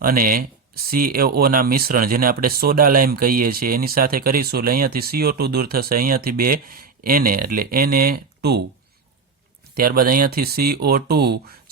અને CaO ના મિશ્રણ, જેને આપણે સોડા લાઇમ કહીએ છીએ, એની સાથે કરીશું. એટલે અહીંયાથી CO2 દૂર થશે, અહીંયાથી 2 Na એટલે Na2. ત્યારબાદ અહીંયાથી CO2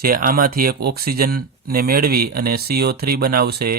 જે આમાંથી એક ઓક્સિજનને મેળવી અને CO3 બનાવશે,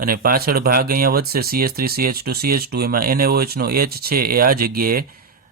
અને પાછળ ભાગ અહીંયા વધશે CH3 CH2 CH2, એમાં NaOH નો H છે એ આ જગ્યાએ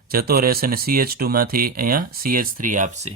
જતો રહેશે અને CH2 માંથી અહીંયા CH3 આપશે.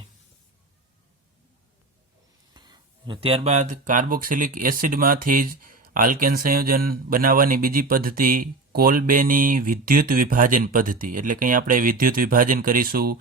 ત્યારબાદ કાર્બોક્સિલિક એસિડમાંથી જ આલ્કેન સંયોજન બનાવવાની બીજી પદ્ધતિ કોલ્બેની વિદ્યુત વિભાજન પદ્ધતિ, એટલે કે અહીંયા આપણે વિદ્યુત વિભાજન કરીશું.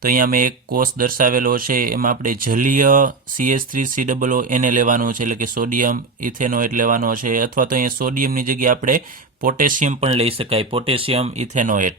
તો અહીંયા મેં એક કોષ દર્શાવેલો છે, એમાં આપણે જલીય CH3COO એને લેવાનો છે, એટલે કે સોડિયમ ઇથેનોએટ લેવાનો છે, અથવા તો અહીંયા સોડિયમની જગ્યાએ આપણે પોટેશિયમ પણ લઈ શકાય, પોટેશિયમ ઇથેનોએટ.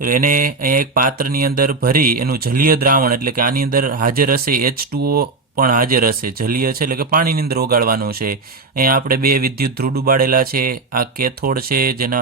એને અહીંયા એક પાત્રની અંદર ભરી એનું જલીય દ્રાવણ, એટલે કે આની અંદર હાજર હશે H2O પણ હાજર હશે, જલીય છે એટલે કે પાણીની અંદર ઓગાળવાનું છે. અહીંયા આપણે 2 વિદ્યુત ધ્રુવ ડૂબાડેલા છે. આ કેથોડ છે જેને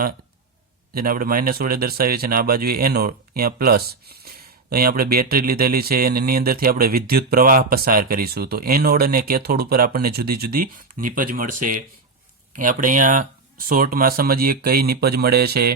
આપણે માઇનસ વડે દર્શાવીએ છીએ, અને આ બાજુ એનોડ, અહીંયા પ્લસ. અહીંયા આપણે બેટરી લીધેલી છે અને એની અંદરથી આપણે વિદ્યુત પ્રવાહ પસાર કરીશું. તો એનોડ અને કેથોડ ઉપર આપણને જુદી જુદી નિપજ મળશે. એ આપણે અહીંયા શોર્ટમાં સમજીએ કઈ નિપજ મળે છે.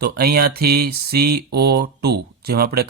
તો અહીંયાથી CO2, જેમ આપણે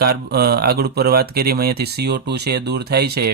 આગળ ઉપર વાત કરીએ અહીંયાથી CO2 છે દૂર થાય છે,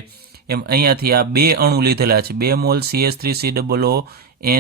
એમ અહીંયાથી આ 2 અણુ લીધેલા છે, 2 મોલ CH3COO Na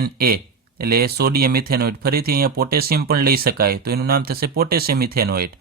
એટલે સોડિયમ ઇથેનોઇડ. ફરીથી અહીંયા પોટેશિયમ પણ લઈ શકાય, તો એનું નામ થશે પોટેશિયમ ઇથેનોઇડ.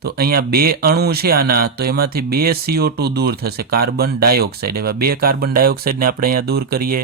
તો અહીંયા 2 અણુ છે આના, તો એમાંથી 2 CO2 દૂર થશે, કાર્બન ડાયોક્સાઇડ. એવા 2 કાર્બન ડાયોક્સાઇડને આપણે અહીંયા દૂર કરીએ,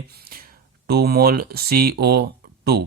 2 મોલ CO2.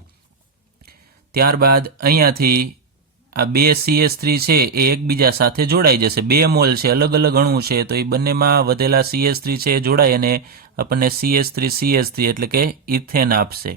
ત્યારબાદ અહીંયાથી આ બે CH3 છે એ એકબીજા સાથે જોડાઈ જશે. 2 મોલ છે, અલગ અલગ અણુ છે, તો એ બંનેમાં વધેલા CH3 છે એ જોડાય અને આપણને CH3 એટલે કે ઇથેન આપશે.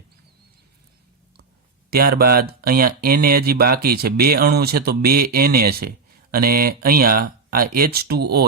ત્યારબાદ અહીંયા Na હજી બાકી છે, 2 અણુ છે તો 2 Na છે અને અહીંયા આ H2O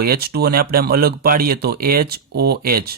ને આપણે આમ અલગ પાડીએ તો HOH.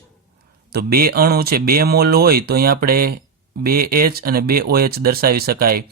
તો 2 અણુ છે, 2 મોલ હોય તો અહીંયા આપણે 2H અને 2OH દર્શાવી શકાય.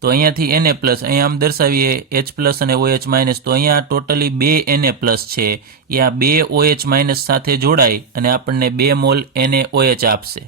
તો અહીંયાથી Na પ્લસ અહીંયા આમ દર્શાવીએ H પ્લસ અને OH માઇનસ, તો અહીંયા ટોટલી 2 Na પ્લસ છે એ આ 2 OH માઇનસ સાથે જોડાય અને આપણને 2 મોલ NaOH આપશે.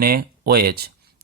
NaOH.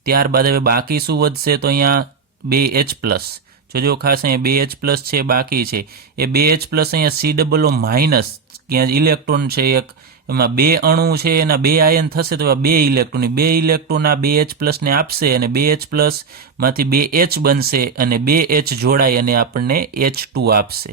ત્યારબાદ હવે બાકી શું વધશે તો અહીંયા 2H પ્લસ. જોજો ખાસ અહીંયા 2H પ્લસ છે બાકી છે, એ 2H પ્લસ અહીંયા COO માઇનસ ક્યાં ઇલેક્ટ્રોન છે એક, એમાં 2 અણુ છે એના 2 આયન થશે તો 2 ઇલેક્ટ્રોન, 2 ઇલેક્ટ્રોન આ 2H પ્લસને આપશે અને 2H પ્લસ માંથી 2H બનશે અને 2H જોડાય અને આપણને H2 આપશે.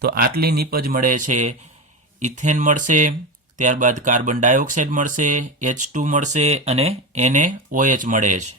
તો આટલી નીપજ મળે છે. ઇથેન મળશે, ત્યારબાદ કાર્બન ડાયોક્સાઇડ મળશે, H2 મળશે અને NaOH મળે છે.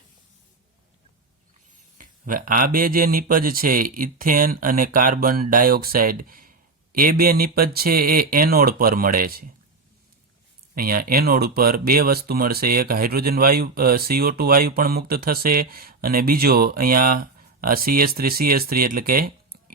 હવે આ બે જે નીપજ છે ઇથેન અને કાર્બન ડાયોક્સાઇડ, એ બે નીપજ છે એ એનોડ પર મળે છે. અહીંયા એનોડ ઉપર 2 વસ્તુ મળશે, એક હાઇડ્રોજન વાયુ CO2 વાયુ પણ મુક્ત થશે અને બીજો અહીંયા આ CH3 એટલે કે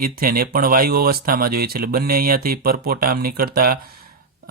ઇથેન એ પણ વાયુ અવસ્થામાં જોઈએ છે, એટલે બંને અહીંયાથી પરપોટામ નીકળતા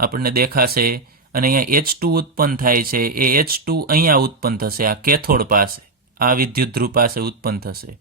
આપણને દેખાશે અને અહીંયા H2 ઉત્પન્ન થાય છે, એ H2 અહીંયા ઉત્પન્ન થશે, આ કેથોડ પાસે, આ વિદ્યુત ધ્રુવ પાસે ઉત્પન્ન થશે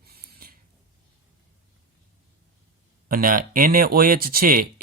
અને આ NaOH છે એ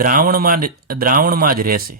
દ્રાવણમાં જ રહેશે.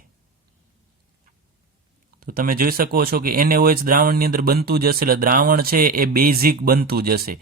તો તમે જોઈ શકો છો કે NaOH દ્રાવણની અંદર બનતું જશે, એટલે દ્રાવણ છે એ બેઝિક બનતું જશે.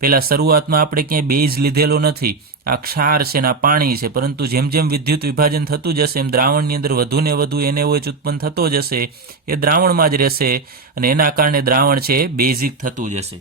પહેલા શરૂઆતમાં આપણે ક્યાંય બેઝ લીધેલો નથી, આ ક્ષાર છે ને આ પાણી છે, પરંતુ જેમ જેમ વિદ્યુત વિભાજન થતું જશે એમ દ્રાવણની અંદર વધુ ને વધુ NaOH ઉત્પન્ન થતો જશે, એ દ્રાવણમાં જ રહેશે અને એના કારણે દ્રાવણ છે એ બેઝિક થતું જશે.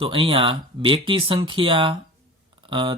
તો અહીંયા બેકી સંખ્યા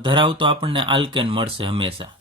ધરાવતો આપણને આલ્કેન મળશે હંમેશા.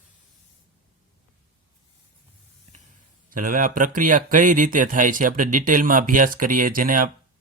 ચાલો હવે આ પ્રક્રિયા કઈ રીતે થાય છે આપણે ડિટેલમાં અભ્યાસ કરીએ, જેને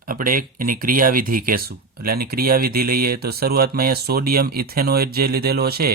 આપણે એની ક્રિયાવિધિ કહેશું. એટલે આની ક્રિયાવિધિ લઈએ તો શરૂઆતમાં અહીંયા સોડિયમ ઇથેનોઇડ જે લીધેલો છે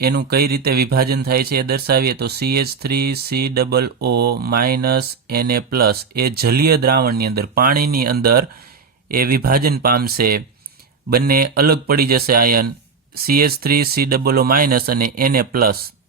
એનું કઈ રીતે વિભાજન થાય છે એ દર્શાવીએ તો CH3COO Na+, એ જલીય દ્રાવણની અંદર, પાણીની અંદર એ વિભાજન પામશે, બંને અલગ પડી જશે આયન CH3COO- અને Na+.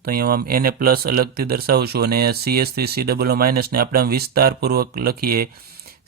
તો અહીંયા Na+ અલગથી દર્શાવું છું અને CH3COO- ને આપણે વિસ્તારપૂર્વક લખીએ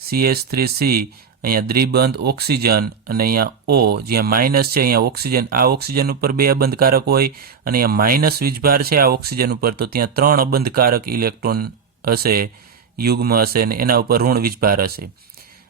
CH3C, અહીંયા દ્વિબંધ ઓક્સિજન અને અહીંયા O, જ્યાં માઇનસ છે અહીંયા ઓક્સિજન, આ ઓક્સિજન ઉપર 2 અબંધકારક હોય અને અહીંયા માઇનસ વીજભાર છે આ ઓક્સિજન ઉપર, તો ત્યાં 3 અબંધકારક ઇલેક્ટ્રોન હશે, યુગ્મ હશે અને એના ઉપર ઋણ વીજભાર હશે.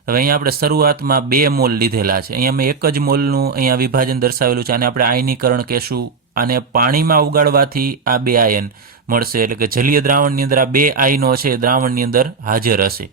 હવે અહીંયા આપણે શરૂઆતમાં 2 મોલ લીધેલા છે, અહીંયા મેં એક જ મોલનું અહીંયા વિભાજન દર્શાવેલું છે, આને આપણે આયનીકરણ કહેશું. આને પાણીમાં ઉગાડવાથી આ 2 આયન મળશે, એટલે કે જલીય દ્રાવણની અંદર આ 2 આયનો છે દ્રાવણની અંદર હાજર હશે.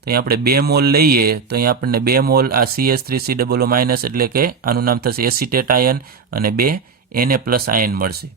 તો અહીંયા આપણે 2 મોલ લઈએ તો અહીંયા આપણને 2 મોલ આ CH3COO- એટલે કે આનું નામ થશે એસિટેટ આયન અને 2 Na+ આયન મળશે.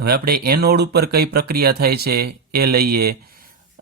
હવે આપણે એનોડ ઉપર કઈ પ્રક્રિયા થાય છે એ લઈએ.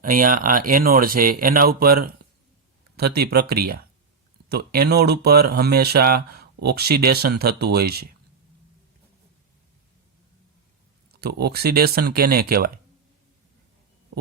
અહીંયા આ એનોડ છે એના ઉપર થતી પ્રક્રિયા, તો એનોડ ઉપર હંમેશા ઓક્સિડેશન થતું હોય છે. તો ઓક્સિડેશન કેને કહેવાય?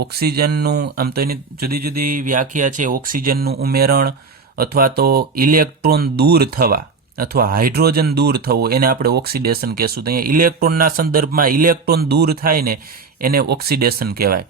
ઓક્સિજનનું, આમ તો એની જુદી જુદી વ્યાખ્યા છે, ઓક્સિજનનું ઉમેરણ અથવા તો ઇલેક્ટ્રોન દૂર થવા અથવા હાઇડ્રોજન દૂર થવું, એને આપણે ઓક્સિડેશન કહેશું. તો અહીંયા ઇલેક્ટ્રોનના સંદર્ભમાં ઇલેક્ટ્રોન દૂર થાય ને એને ઓક્સિડેશન કહેવાય.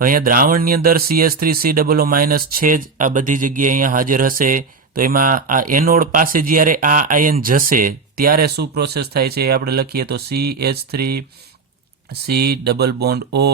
અહીંયા દ્રાવણની અંદર CH3COO- છે જ, આ બધી જગ્યાએ અહીંયા હાજર હશે. તો એમાં આ એનોડ પાસે જ્યારે આ આયન જશે ત્યારે શું પ્રોસેસ થાય છે એ આપણે લખીએ તો CH3C_O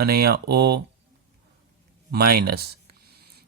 અને અહીંયા O-.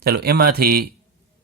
ચાલો એમાંથી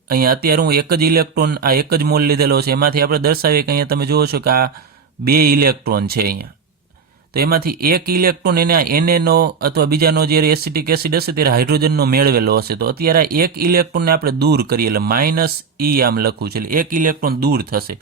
અહીંયા અત્યારે હું એક જ ઇલેક્ટ્રોન, આ એક જ મોલ લીધેલો છે, એમાંથી આપણે દર્શાવીએ કે અહીંયા તમે જુઓ છો કે આ 2 ઇલેક્ટ્રોન છે અહીંયા, તો એમાંથી એક ઇલેક્ટ્રોન એને Na અથવા બીજાનો જ્યારે એસિટિક એસિડ હશે ત્યારે હાઇડ્રોજનનો મેળવેલો હશે. તો અત્યારે એક ઇલેક્ટ્રોનને આપણે દૂર કરીએ એટલે -E આમ લખવું છે, એટલે એક ઇલેક્ટ્રોન દૂર થશે.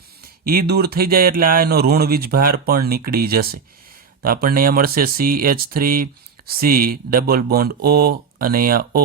એ દૂર થઈ જાય એટલે આ એનો ઋણ વીજભાર પણ નીકળી જશે. તો આપણને અહીંયા મળશે CH3C_O અને અહીંયા O,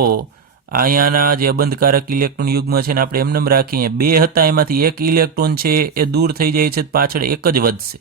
અહીંયાના જે અબંધકારક ઇલેક્ટ્રોન યુગ્મ છે ને આપણે એમને રાખીએ, 2 હતા એમાંથી એક ઇલેક્ટ્રોન છે એ દૂર થઈ જાય છે, પાછળ એક જ વધશે.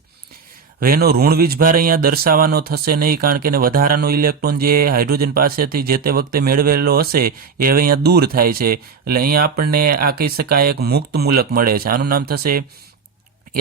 હવે એનો ઋણ વીજભાર અહીંયા દર્શાવવાનો થશે નહીં, કારણ કે એને વધારાનો ઇલેક્ટ્રોન જે હાઇડ્રોજન પાસેથી જે તે વખતે મેળવેલો હશે એ હવે અહીંયા દૂર થાય છે. એટલે અહીંયા આપણને આ કહી શકાય એક મુક્ત મૂલક મળે છે. આનું નામ થશે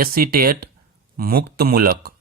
એસિટેટ મુક્ત મૂલક.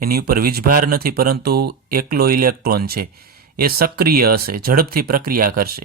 એની ઉપર વીજભાર નથી, પરંતુ એકલો ઇલેક્ટ્રોન છે. એ સક્રિય હશે, ઝડપથી પ્રક્રિયા કરશે.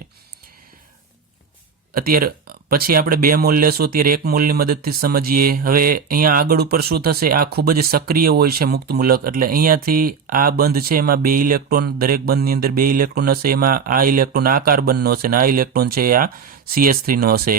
અત્યારે પછી આપણે 2 મોલ લેશું, અત્યારે 1 મોલની મદદથી સમજીએ. હવે અહીંયા આગળ ઉપર શું થશે, આ ખૂબ જ સક્રિય હોય છે મુક્ત મૂલક, એટલે અહીંયાથી આ બંધ છે એમાં 2 ઇલેક્ટ્રોન, દરેક બંધની અંદર 2 ઇલેક્ટ્રોન હશે. એમાં આ ઇલેક્ટ્રોન આ કાર્બનનો હશે અને આ ઇલેક્ટ્રોન છે આ CH3નો હશે.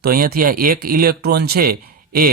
તો અહીંયાથી આ એક ઇલેક્ટ્રોન છે એ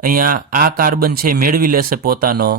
અહીંયા આ કાર્બન છે મેળવી લેશે પોતાનો,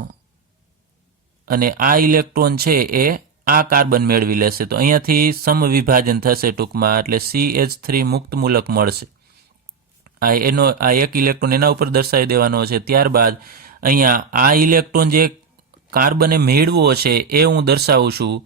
અને આ ઇલેક્ટ્રોન છે એ આ કાર્બન મેળવી લેશે. તો અહીંયાથી સમવિભાજન થશે ટૂંકમાં, એટલે CH3 મુક્ત મૂલક મળશે. આ એક ઇલેક્ટ્રોન એના ઉપર દર્શાવી દેવાનો છે. ત્યારબાદ અહીંયા આ ઇલેક્ટ્રોન જે કાર્બને મેળવો છે એ હું દર્શાવું છું.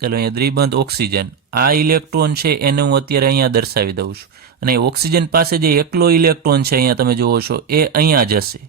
ચાલો અહીંયા દ્વિબંધ ઓક્સિજન, આ ઇલેક્ટ્રોન છે એને હું અત્યારે અહીંયા દર્શાવી દઉં છું. અને ઓક્સિજન પાસે જે એકલો ઇલેક્ટ્રોન છે અહીંયા તમે જુઓ છો એ અહીંયા જશે.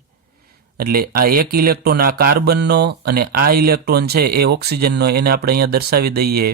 એટલે આ એક ઇલેક્ટ્રોન આ કાર્બનનો અને આ ઇલેક્ટ્રોન છે એ ઓક્સિજનનો, એને આપણે અહીંયા દર્શાવી દઈએ.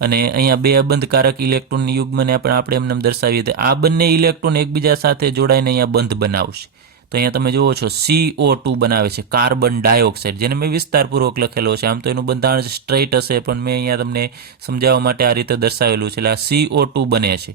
અને અહીંયા 2 અબંધકારક ઇલેક્ટ્રોન યુગ્મને આપણે એમને દર્શાવીએ તો આ બંને ઇલેક્ટ્રોન એકબીજા સાથે જોડાઈને અહીંયા બંધ બનાવશે. તો અહીંયા તમે જુઓ છો CO2 બનાવે છે, કાર્બન ડાયોક્સાઇડ, જેને મેં વિસ્તારપૂર્વક લખેલો છે. આમ તો એનું બંધારણ સ્ટ્રેઇટ હશે, પણ મેં અહીંયા તમને સમજાવવા માટે આ રીતે દર્શાવેલું છે. એટલે આ CO2 બને છે.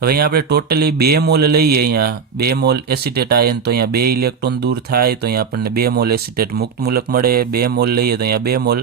હવે અહીંયા આપણે ટોટલી 2 મોલ લઈએ, અહીંયા 2 મોલ એસિટેટ આયન, તો અહીંયા 2 ઇલેક્ટ્રોન દૂર થાય, તો અહીંયા આપણને 2 મોલ એસિટેટ મુક્ત મૂલક મળે. 2 મોલ લઈએ તો અહીંયા 2 મોલ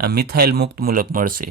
આ મિથાઇલ મુક્ત મૂલક મળશે,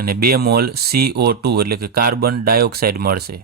અને 2 મોલ CO2 એટલે કે કાર્બન ડાયોક્સાઇડ મળશે.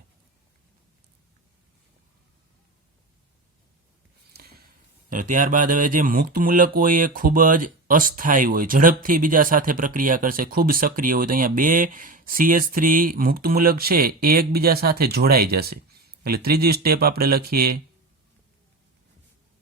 ત્યારબાદ હવે જે મુક્ત મૂલક હોય એ ખૂબ જ અસ્થાયી હોય, ઝડપથી બીજા સાથે પ્રક્રિયા કરશે, ખૂબ સક્રિય હોય. તો અહીંયા 2 CH3 મુક્ત મૂલક છે એ એકબીજા સાથે જોડાઈ જશે. એટલે ત્રીજી સ્ટેપ આપણે લખીએ,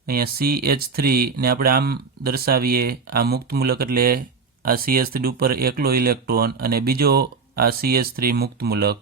અહીંયા CH3 ને આપણે આમ દર્શાવીએ, આ મુક્ત મૂલક એટલે આ CH3 ઉપર એકલો ઇલેક્ટ્રોન અને બીજો આ CH3 મુક્ત મૂલક,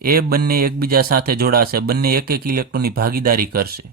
એ બંને એકબીજા સાથે જોડાશે, બંને એક એક ઇલેક્ટ્રોનની ભાગીદારી કરશે.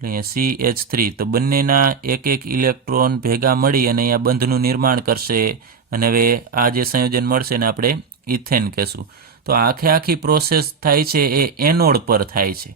એટલે અહીંયા CH3 તો બંનેના એક એક ઇલેક્ટ્રોન ભેગા મળી અને અહીંયા બંધનું નિર્માણ કરશે. અને હવે આ જે સંયોજન મળશે ને આપણે ઇથેન કહેશું. તો આખી પ્રોસેસ થાય છે એ એનોડ પર થાય છે.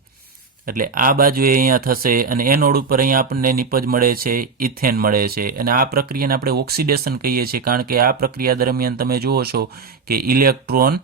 એટલે આ બાજુએ અહીંયા થશે અને એનોડ ઉપર અહીંયા આપણને નિપજ મળે છે, ઇથેન મળે છે. અને આ પ્રક્રિયાને આપણે ઓક્સિડેશન કહીએ છીએ, કારણ કે આ પ્રક્રિયા દરમિયાન તમે જુઓ છો કે ઇલેક્ટ્રોન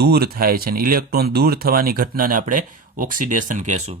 દૂર થાય છે, અને ઇલેક્ટ્રોન દૂર થવાની ઘટનાને આપણે ઓક્સિડેશન કહેશું.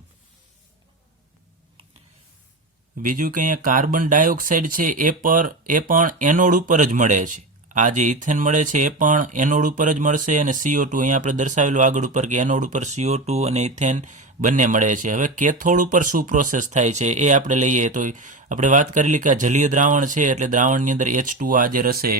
બીજું કે અહીંયા કાર્બન ડાયોક્સાઇડ છે એ પણ એનોડ ઉપર જ મળે છે. આ જે ઇથેન મળે છે એ પણ એનોડ ઉપર જ મળશે, અને CO2 અહીંયા આપણે દર્શાવેલું આગળ ઉપર કે એનોડ ઉપર CO2 અને ઇથેન બંને મળે છે. હવે કેથોડ ઉપર શું પ્રોસેસ થાય છે એ આપણે લઈએ. તો આપણે વાત કરેલી કે આ જલીય દ્રાવણ છે, એટલે દ્રાવણની અંદર H2O હાજર હશે.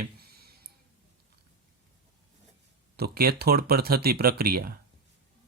તો કેથોડ પર થતી પ્રક્રિયા,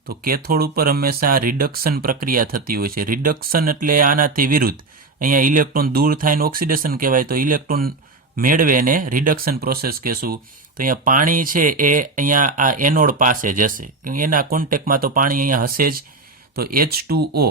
તો કેથોડ ઉપર હંમેશા રિડક્શન પ્રક્રિયા થતી હોય છે. રિડક્શન એટલે આનાથી વિરુદ્ધ, અહીંયા ઇલેક્ટ્રોન દૂર થાય ને ઓક્સિડેશન કહેવાય, તો ઇલેક્ટ્રોન મેળવે એને રિડક્શન પ્રોસેસ કહેશું. તો અહીંયા પાણી છે એ અહીંયા આ એનોડ પાસે જશે, એના કોન્ટેક્ટમાં તો પાણી અહીંયા હશે જ. તો H2O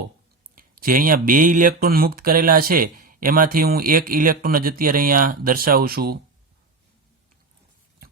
જે અહીંયા 2 ઇલેક્ટ્રોન મુક્ત કરેલા છે એમાંથી હું એક ઇલેક્ટ્રોન જ અત્યારે અહીંયા દર્શાવું છું.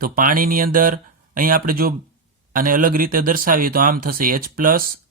તો પાણીની અંદર અહીંયા આપણે જો આને અલગ રીતે દર્શાવીએ તો આમ થશે H+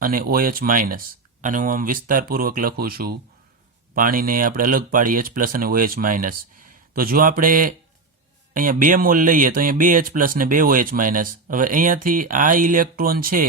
અને OH-. અને હું આમ વિસ્તારપૂર્વક લખું છું, પાણીને આપણે અલગ પાડી H+ અને OH-. તો જો આપણે અહીંયા 2 મોલ લઈએ તો અહીંયા 2H+ ને 2 OH-. હવે અહીંયાથી આ ઇલેક્ટ્રોન છે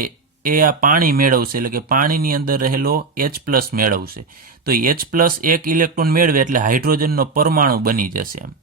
એ આ પાણી મેળવશે, એટલે કે પાણીની અંદર રહેલો H+ મેળવશે. તો H+ એક ઇલેક્ટ્રોન મેળવે એટલે હાઇડ્રોજનનો પરમાણુ બની જશે આમ,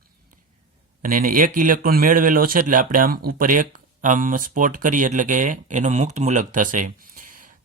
અને એને એક ઇલેક્ટ્રોન મેળવેલો છે એટલે આપણે આમ ઉપર એક આમ સ્પોટ કરીએ એટલે કે એનો મુક્ત મૂલક થશે.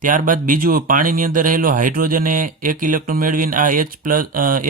ત્યારબાદ બીજું, પાણીની અંદર રહેલો હાઇડ્રોજને એક ઇલેક્ટ્રોન મેળવીને આ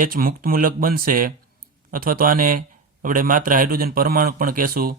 H મુક્ત મૂલક બનશે, અથવા તો આને આપણે માત્ર હાઇડ્રોજન પરમાણુ પણ કહેશું.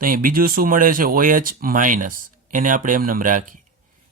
તો અહીં બીજું શું મળે છે, OH-, એને આપણે એમને રાખીએ.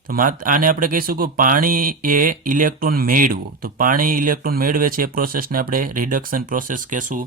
તો આને આપણે કહીશું કે પાણી એ ઇલેક્ટ્રોન મેળવો. તો પાણી ઇલેક્ટ્રોન મેળવે છે એ પ્રોસેસને આપણે રિડક્શન પ્રોસેસ કહેશું.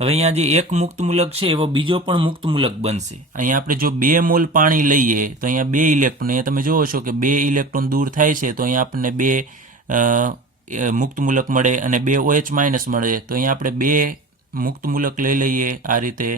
હવે અહીંયા જે એક મુક્ત મૂલક છે એવો બીજો પણ મુક્ત મૂલક બનશે. અહીંયા આપણે જો 2 મોલ પાણી લઈએ તો અહીંયા 2 ઇલેક્ટ્રોન, અહીંયા તમે જોવો છો કે 2 ઇલેક્ટ્રોન દૂર થાય છે, તો અહીંયા આપણને 2 મુક્ત મૂલક મળે અને 2 OH માઇનસ મળે. તો અહીંયા આપણે 2 મુક્ત મૂલક લઈ લઈએ. આ રીતે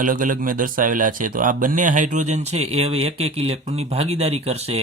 અલગ અલગ મેં દર્શાવેલા છે. તો આ બંને હાઇડ્રોજન છે એ હવે એક એક ઇલેક્ટ્રોનની ભાગીદારી કરશે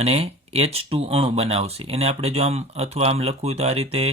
અને H2 અણુ બનાવશે. એને આપણે જો આમ અથવા આમ લખવું હોય તો આ રીતે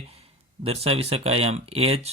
દર્શાવી શકાય, આમ H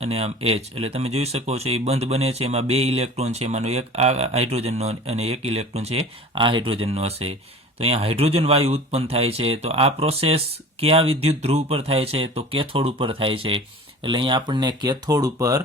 અને આમ H. એટલે તમે જોઈ શકો છો એ બંધ બને છે, એમાં 2 ઇલેક્ટ્રોન છે, એમાંનો એક આ હાઇડ્રોજનનો અને એક ઇલેક્ટ્રોન છે આ હાઇડ્રોજનનો હશે. તો અહીંયા હાઇડ્રોજન વાયુ ઉત્પન્ન થાય છે. તો આ પ્રોસેસ કયા વિદ્યુત ધ્રુવ પર થાય છે? તો કેથોડ ઉપર થાય છે. એટલે અહીંયા આપણને કેથોડ ઉપર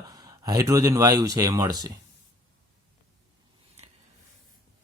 હાઇડ્રોજન વાયુ છે એ મળશે.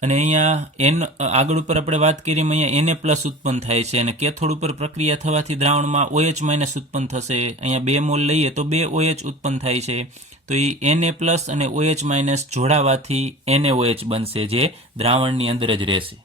અને અહીંયા આગળ ઉપર આપણે વાત કરીએ, અહીંયા Na+ ઉત્પન્ન થાય છે અને કેથોડ ઉપર પ્રક્રિયા થવાથી દ્રાવણમાં OH- ઉત્પન્ન થશે. અહીંયા 2 મોલ લઈએ તો 2 OH ઉત્પન્ન થાય છે. તો એ Na+ અને OH- જોડાવાથી NaOH બનશે, જે દ્રાવણની અંદર જ રહેશે.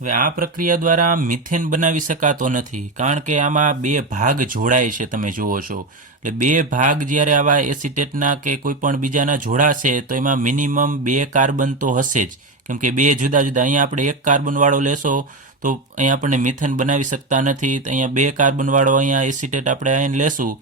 હવે આ પ્રક્રિયા દ્વારા મિથેન બનાવી શકાતો નથી, કારણ કે આમાં 2 ભાગ જોડાય છે. તમે જુઓ છો એટલે 2 ભાગ જ્યારે આવા એસિટેટના કે કોઈ પણ બીજાના જોડાશે તો એમાં મિનિમમ 2 કાર્બન તો હશે જ, કેમ કે 2 જુદા જુદા. અહીંયા આપણે 1 કાર્બનવાળો લેશો તો અહીંયા આપણને મિથેન બનાવી શકતા નથી. તો અહીંયા 2 કાર્બનવાળો અહીંયા એસિટેટ આપણે અહીં લેશું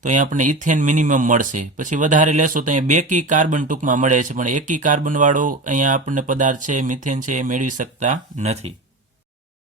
તો અહીંયા આપણને ઇથેન મિનિમમ મળશે. પછી વધારે લેશો તો અહીંયા 2 કી કાર્બન ટૂંકમાં મળે છે, પણ 1 કી કાર્બનવાળો અહીંયા આપણને પદાર્થ છે મિથેન છે એ મેળવી શકતા નથી.